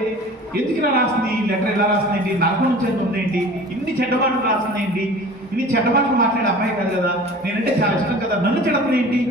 ఎందుకు ఇలా రాస్తుంది, లెటర్ ఇలా రాస్తుంది ఏంటి, నరకం నుంచి ఎంత ఉందేంటి, ఇన్ని చెడ్డబాట్లు రాస్తుంది ఏంటి, ఇన్ని చెడ్డబాట్లు మాట్లాడే అమ్మాయి కాదు కదా, నేనంటే చాలా ఇష్టం కదా, నన్ను తిడుతుంది ఏంటి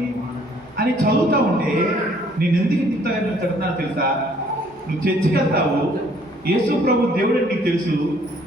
అని చదువుతూ ఉంటే, నేను ఎందుకు ఇంతగా నువ్వు తిడుతున్నాను తెలుసా? నువ్వు చర్చికి వెళ్తావు, యేసు ప్రభు దేవుడు నీకు తెలుసు,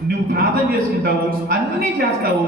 నువ్వు ప్రార్థన చేసుకుంటావు, అన్నీ చేస్తావు,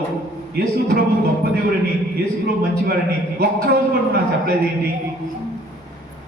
యేసు ప్రభు గొప్ప దేవుడని, యేసు ప్రభు మంచివాడని ఒక్కరోజు కూడా నాకు చెప్పలేదు ఏంటి?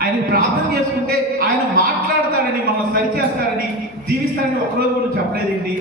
ఆయన ప్రార్థన చేసుకుంటే ఆయన మాట్లాడతాడని, మమ్మల్ని సరిచేస్తాడని, దీవిస్తాడని ఒక్కరోజు కూడా చెప్పలేదు ఏంటి?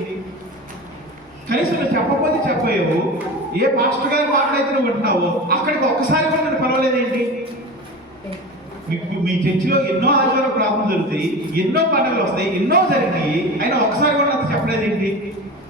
కనీసం నువ్వు చెప్పకపోతే చెప్పలేవు. ఏ పాస్టర్ గారు మాట్లాడితే నువ్వు వింటున్నావు, అక్కడికి ఒక్కసారి కూడా నేను పర్వాలేదేంటి? మీ చర్చిలో ఎన్నో ఆదివారం ప్రార్థన జరుగుతాయి, ఎన్నో పండుగలు వస్తాయి, ఎన్నో జరిగినాయి, అయినా ఒక్కసారి కూడా నాకు చెప్పలేదేంటి?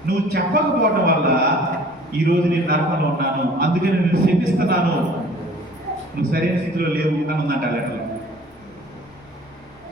నువ్వు చెప్పకపోవడం వల్ల ఈరోజు నేను నరకంలో ఉన్నాను, అందుకని నేను శపిస్తున్నాను, నువ్వు సరైన స్థితిలో లేవు అని ఉందంట ఆ లెటర్.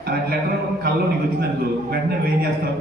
అలాంటి లెటర్ కళ్ళలో నీకు వచ్చిందనుకో, వెంటనే నువ్వు ఏం చేస్తావు?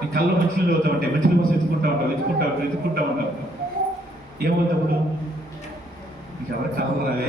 నీ కళ్ళలో మంచిలు అవుతా ఉంటాయి, మంచిల కోసం వెతుక్కుంటా ఉంటావు. ఏమవుతాప్పుడు నీకు ఎవరు కలలు రావే,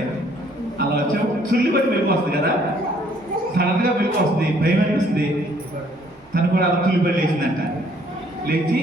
అలా వచ్చినప్పుడు చుల్లి పట్టి మెరుగు వస్తుంది కదా, సడన్గా మెరుగు వస్తుంది, భయం అనిపిస్తుంది. తను కూడా అలా తుల్లిపడి లేచిందంట. లేచి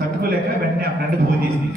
తట్టుకోలేక వెంటనే ఆ ఫ్రెండ్ ఫోన్ చేసింది.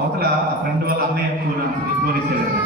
అవతల ఆ ఫ్రెండ్ వాళ్ళ అన్నయ్య ఫోన్ వేసాడంట.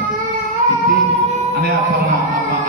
ఎత్తి అన్నయ్య ఆ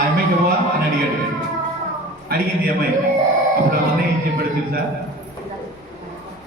అమ్మాయికి ఇవ్వా అని అడిగింది అమ్మాయి. అప్పుడు వాళ్ళ అన్నయ్య ఏం చెప్పాడు తెలుసా?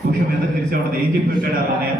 విషయం ఎంత తెలిసే ఉండదు. ఏం చెప్పి ఉంటాడు ఆ అన్నయ్య?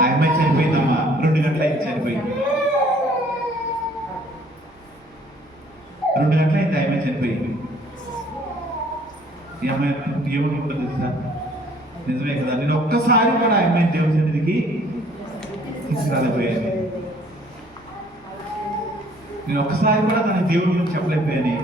ఆ అమ్మాయి చనిపోయిందమ్మా, 2 గంటల అయింది చనిపోయింది. 2 గంటల అయింది ఆ అమ్మాయి చనిపోయింది. ఈ అమ్మాయి ఏమనుకుంటుంది తెలుసా? నిజమే కదా, నేను ఒక్కసారి కూడా ఆ అమ్మాయి దేవుడి సన్నిధికి తీసుకురాలేకపోయాను, నేను ఒక్కసారి కూడా తన దేవుడి గురించి చెప్పలేకపోయాను.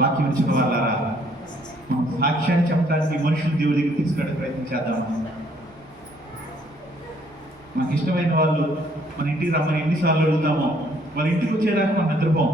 వాక్యం ఇచ్చిన వాళ్ళారా, సాక్ష్యాన్ని చెప్పడానికి మనుషులు దేవుడి దగ్గర తీసుకునే ప్రయత్నం చేద్దాం. మనకి ఇష్టమైన వాళ్ళు మన ఇంటికి రమ్మని ఎన్నిసార్లు అడుగుతామో, వాళ్ళ ఇంటికి వచ్చేదాకా మనం నిద్రపోం.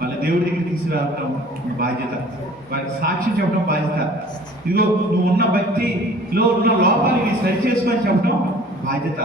వాళ్ళ దేవుడి దగ్గర తీసుకురావడం బాధ్యత, వారికి సాక్ష్యం చెప్పడం బాధ్యత. ఇదిగో నువ్వు ఉన్న భక్తిలో ఉన్న లోపాలని సరి చేసుకొని చెప్పడం బాధ్యత.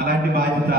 అలాంటి బాధ్యత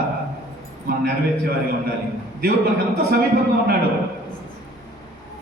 మనం నెరవేర్చేవారిగా ఉండాలి. దేవుడు మనకు అంత సమీపంగా ఉన్నాడు,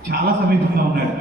చాలా సమీపంగా ఉన్నాడు,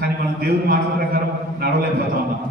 కానీ మనం దేవుడి మాటల ప్రకారం నడవలేకపోతా ఉన్నాం.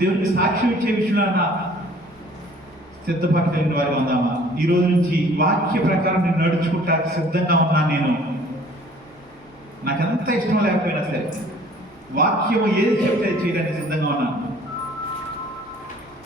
దేవుడికి సాక్ష్యం ఇచ్చే విషయంలో సిద్ధపాటు కలిగిన వారిగా ఉందామా? ఈ రోజు నుంచి వాక్య ప్రకారం నేను నడుచుకుంటా సిద్ధంగా ఉన్నాను. నేను నాకెంత ఇష్టం లేకపోయినా సరే వాక్యం ఏది చెప్తే చేయడానికి సిద్ధంగా ఉన్నాను.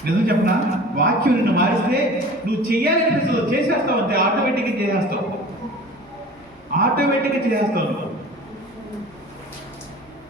నిజం చెప్పనా, వాక్యం నిన్ను మారిస్తే నువ్వు చెయ్యాలనిపిస్తుందో చేసేస్తావు, అంతే ఆటోమేటిక్గా చేసేస్తావు.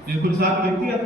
నేను కొన్నిసార్లు వ్యక్తిగత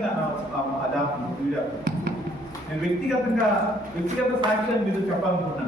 సాక్ష్యాన్ని మీరు చెప్పాలనుకుంటున్నాను.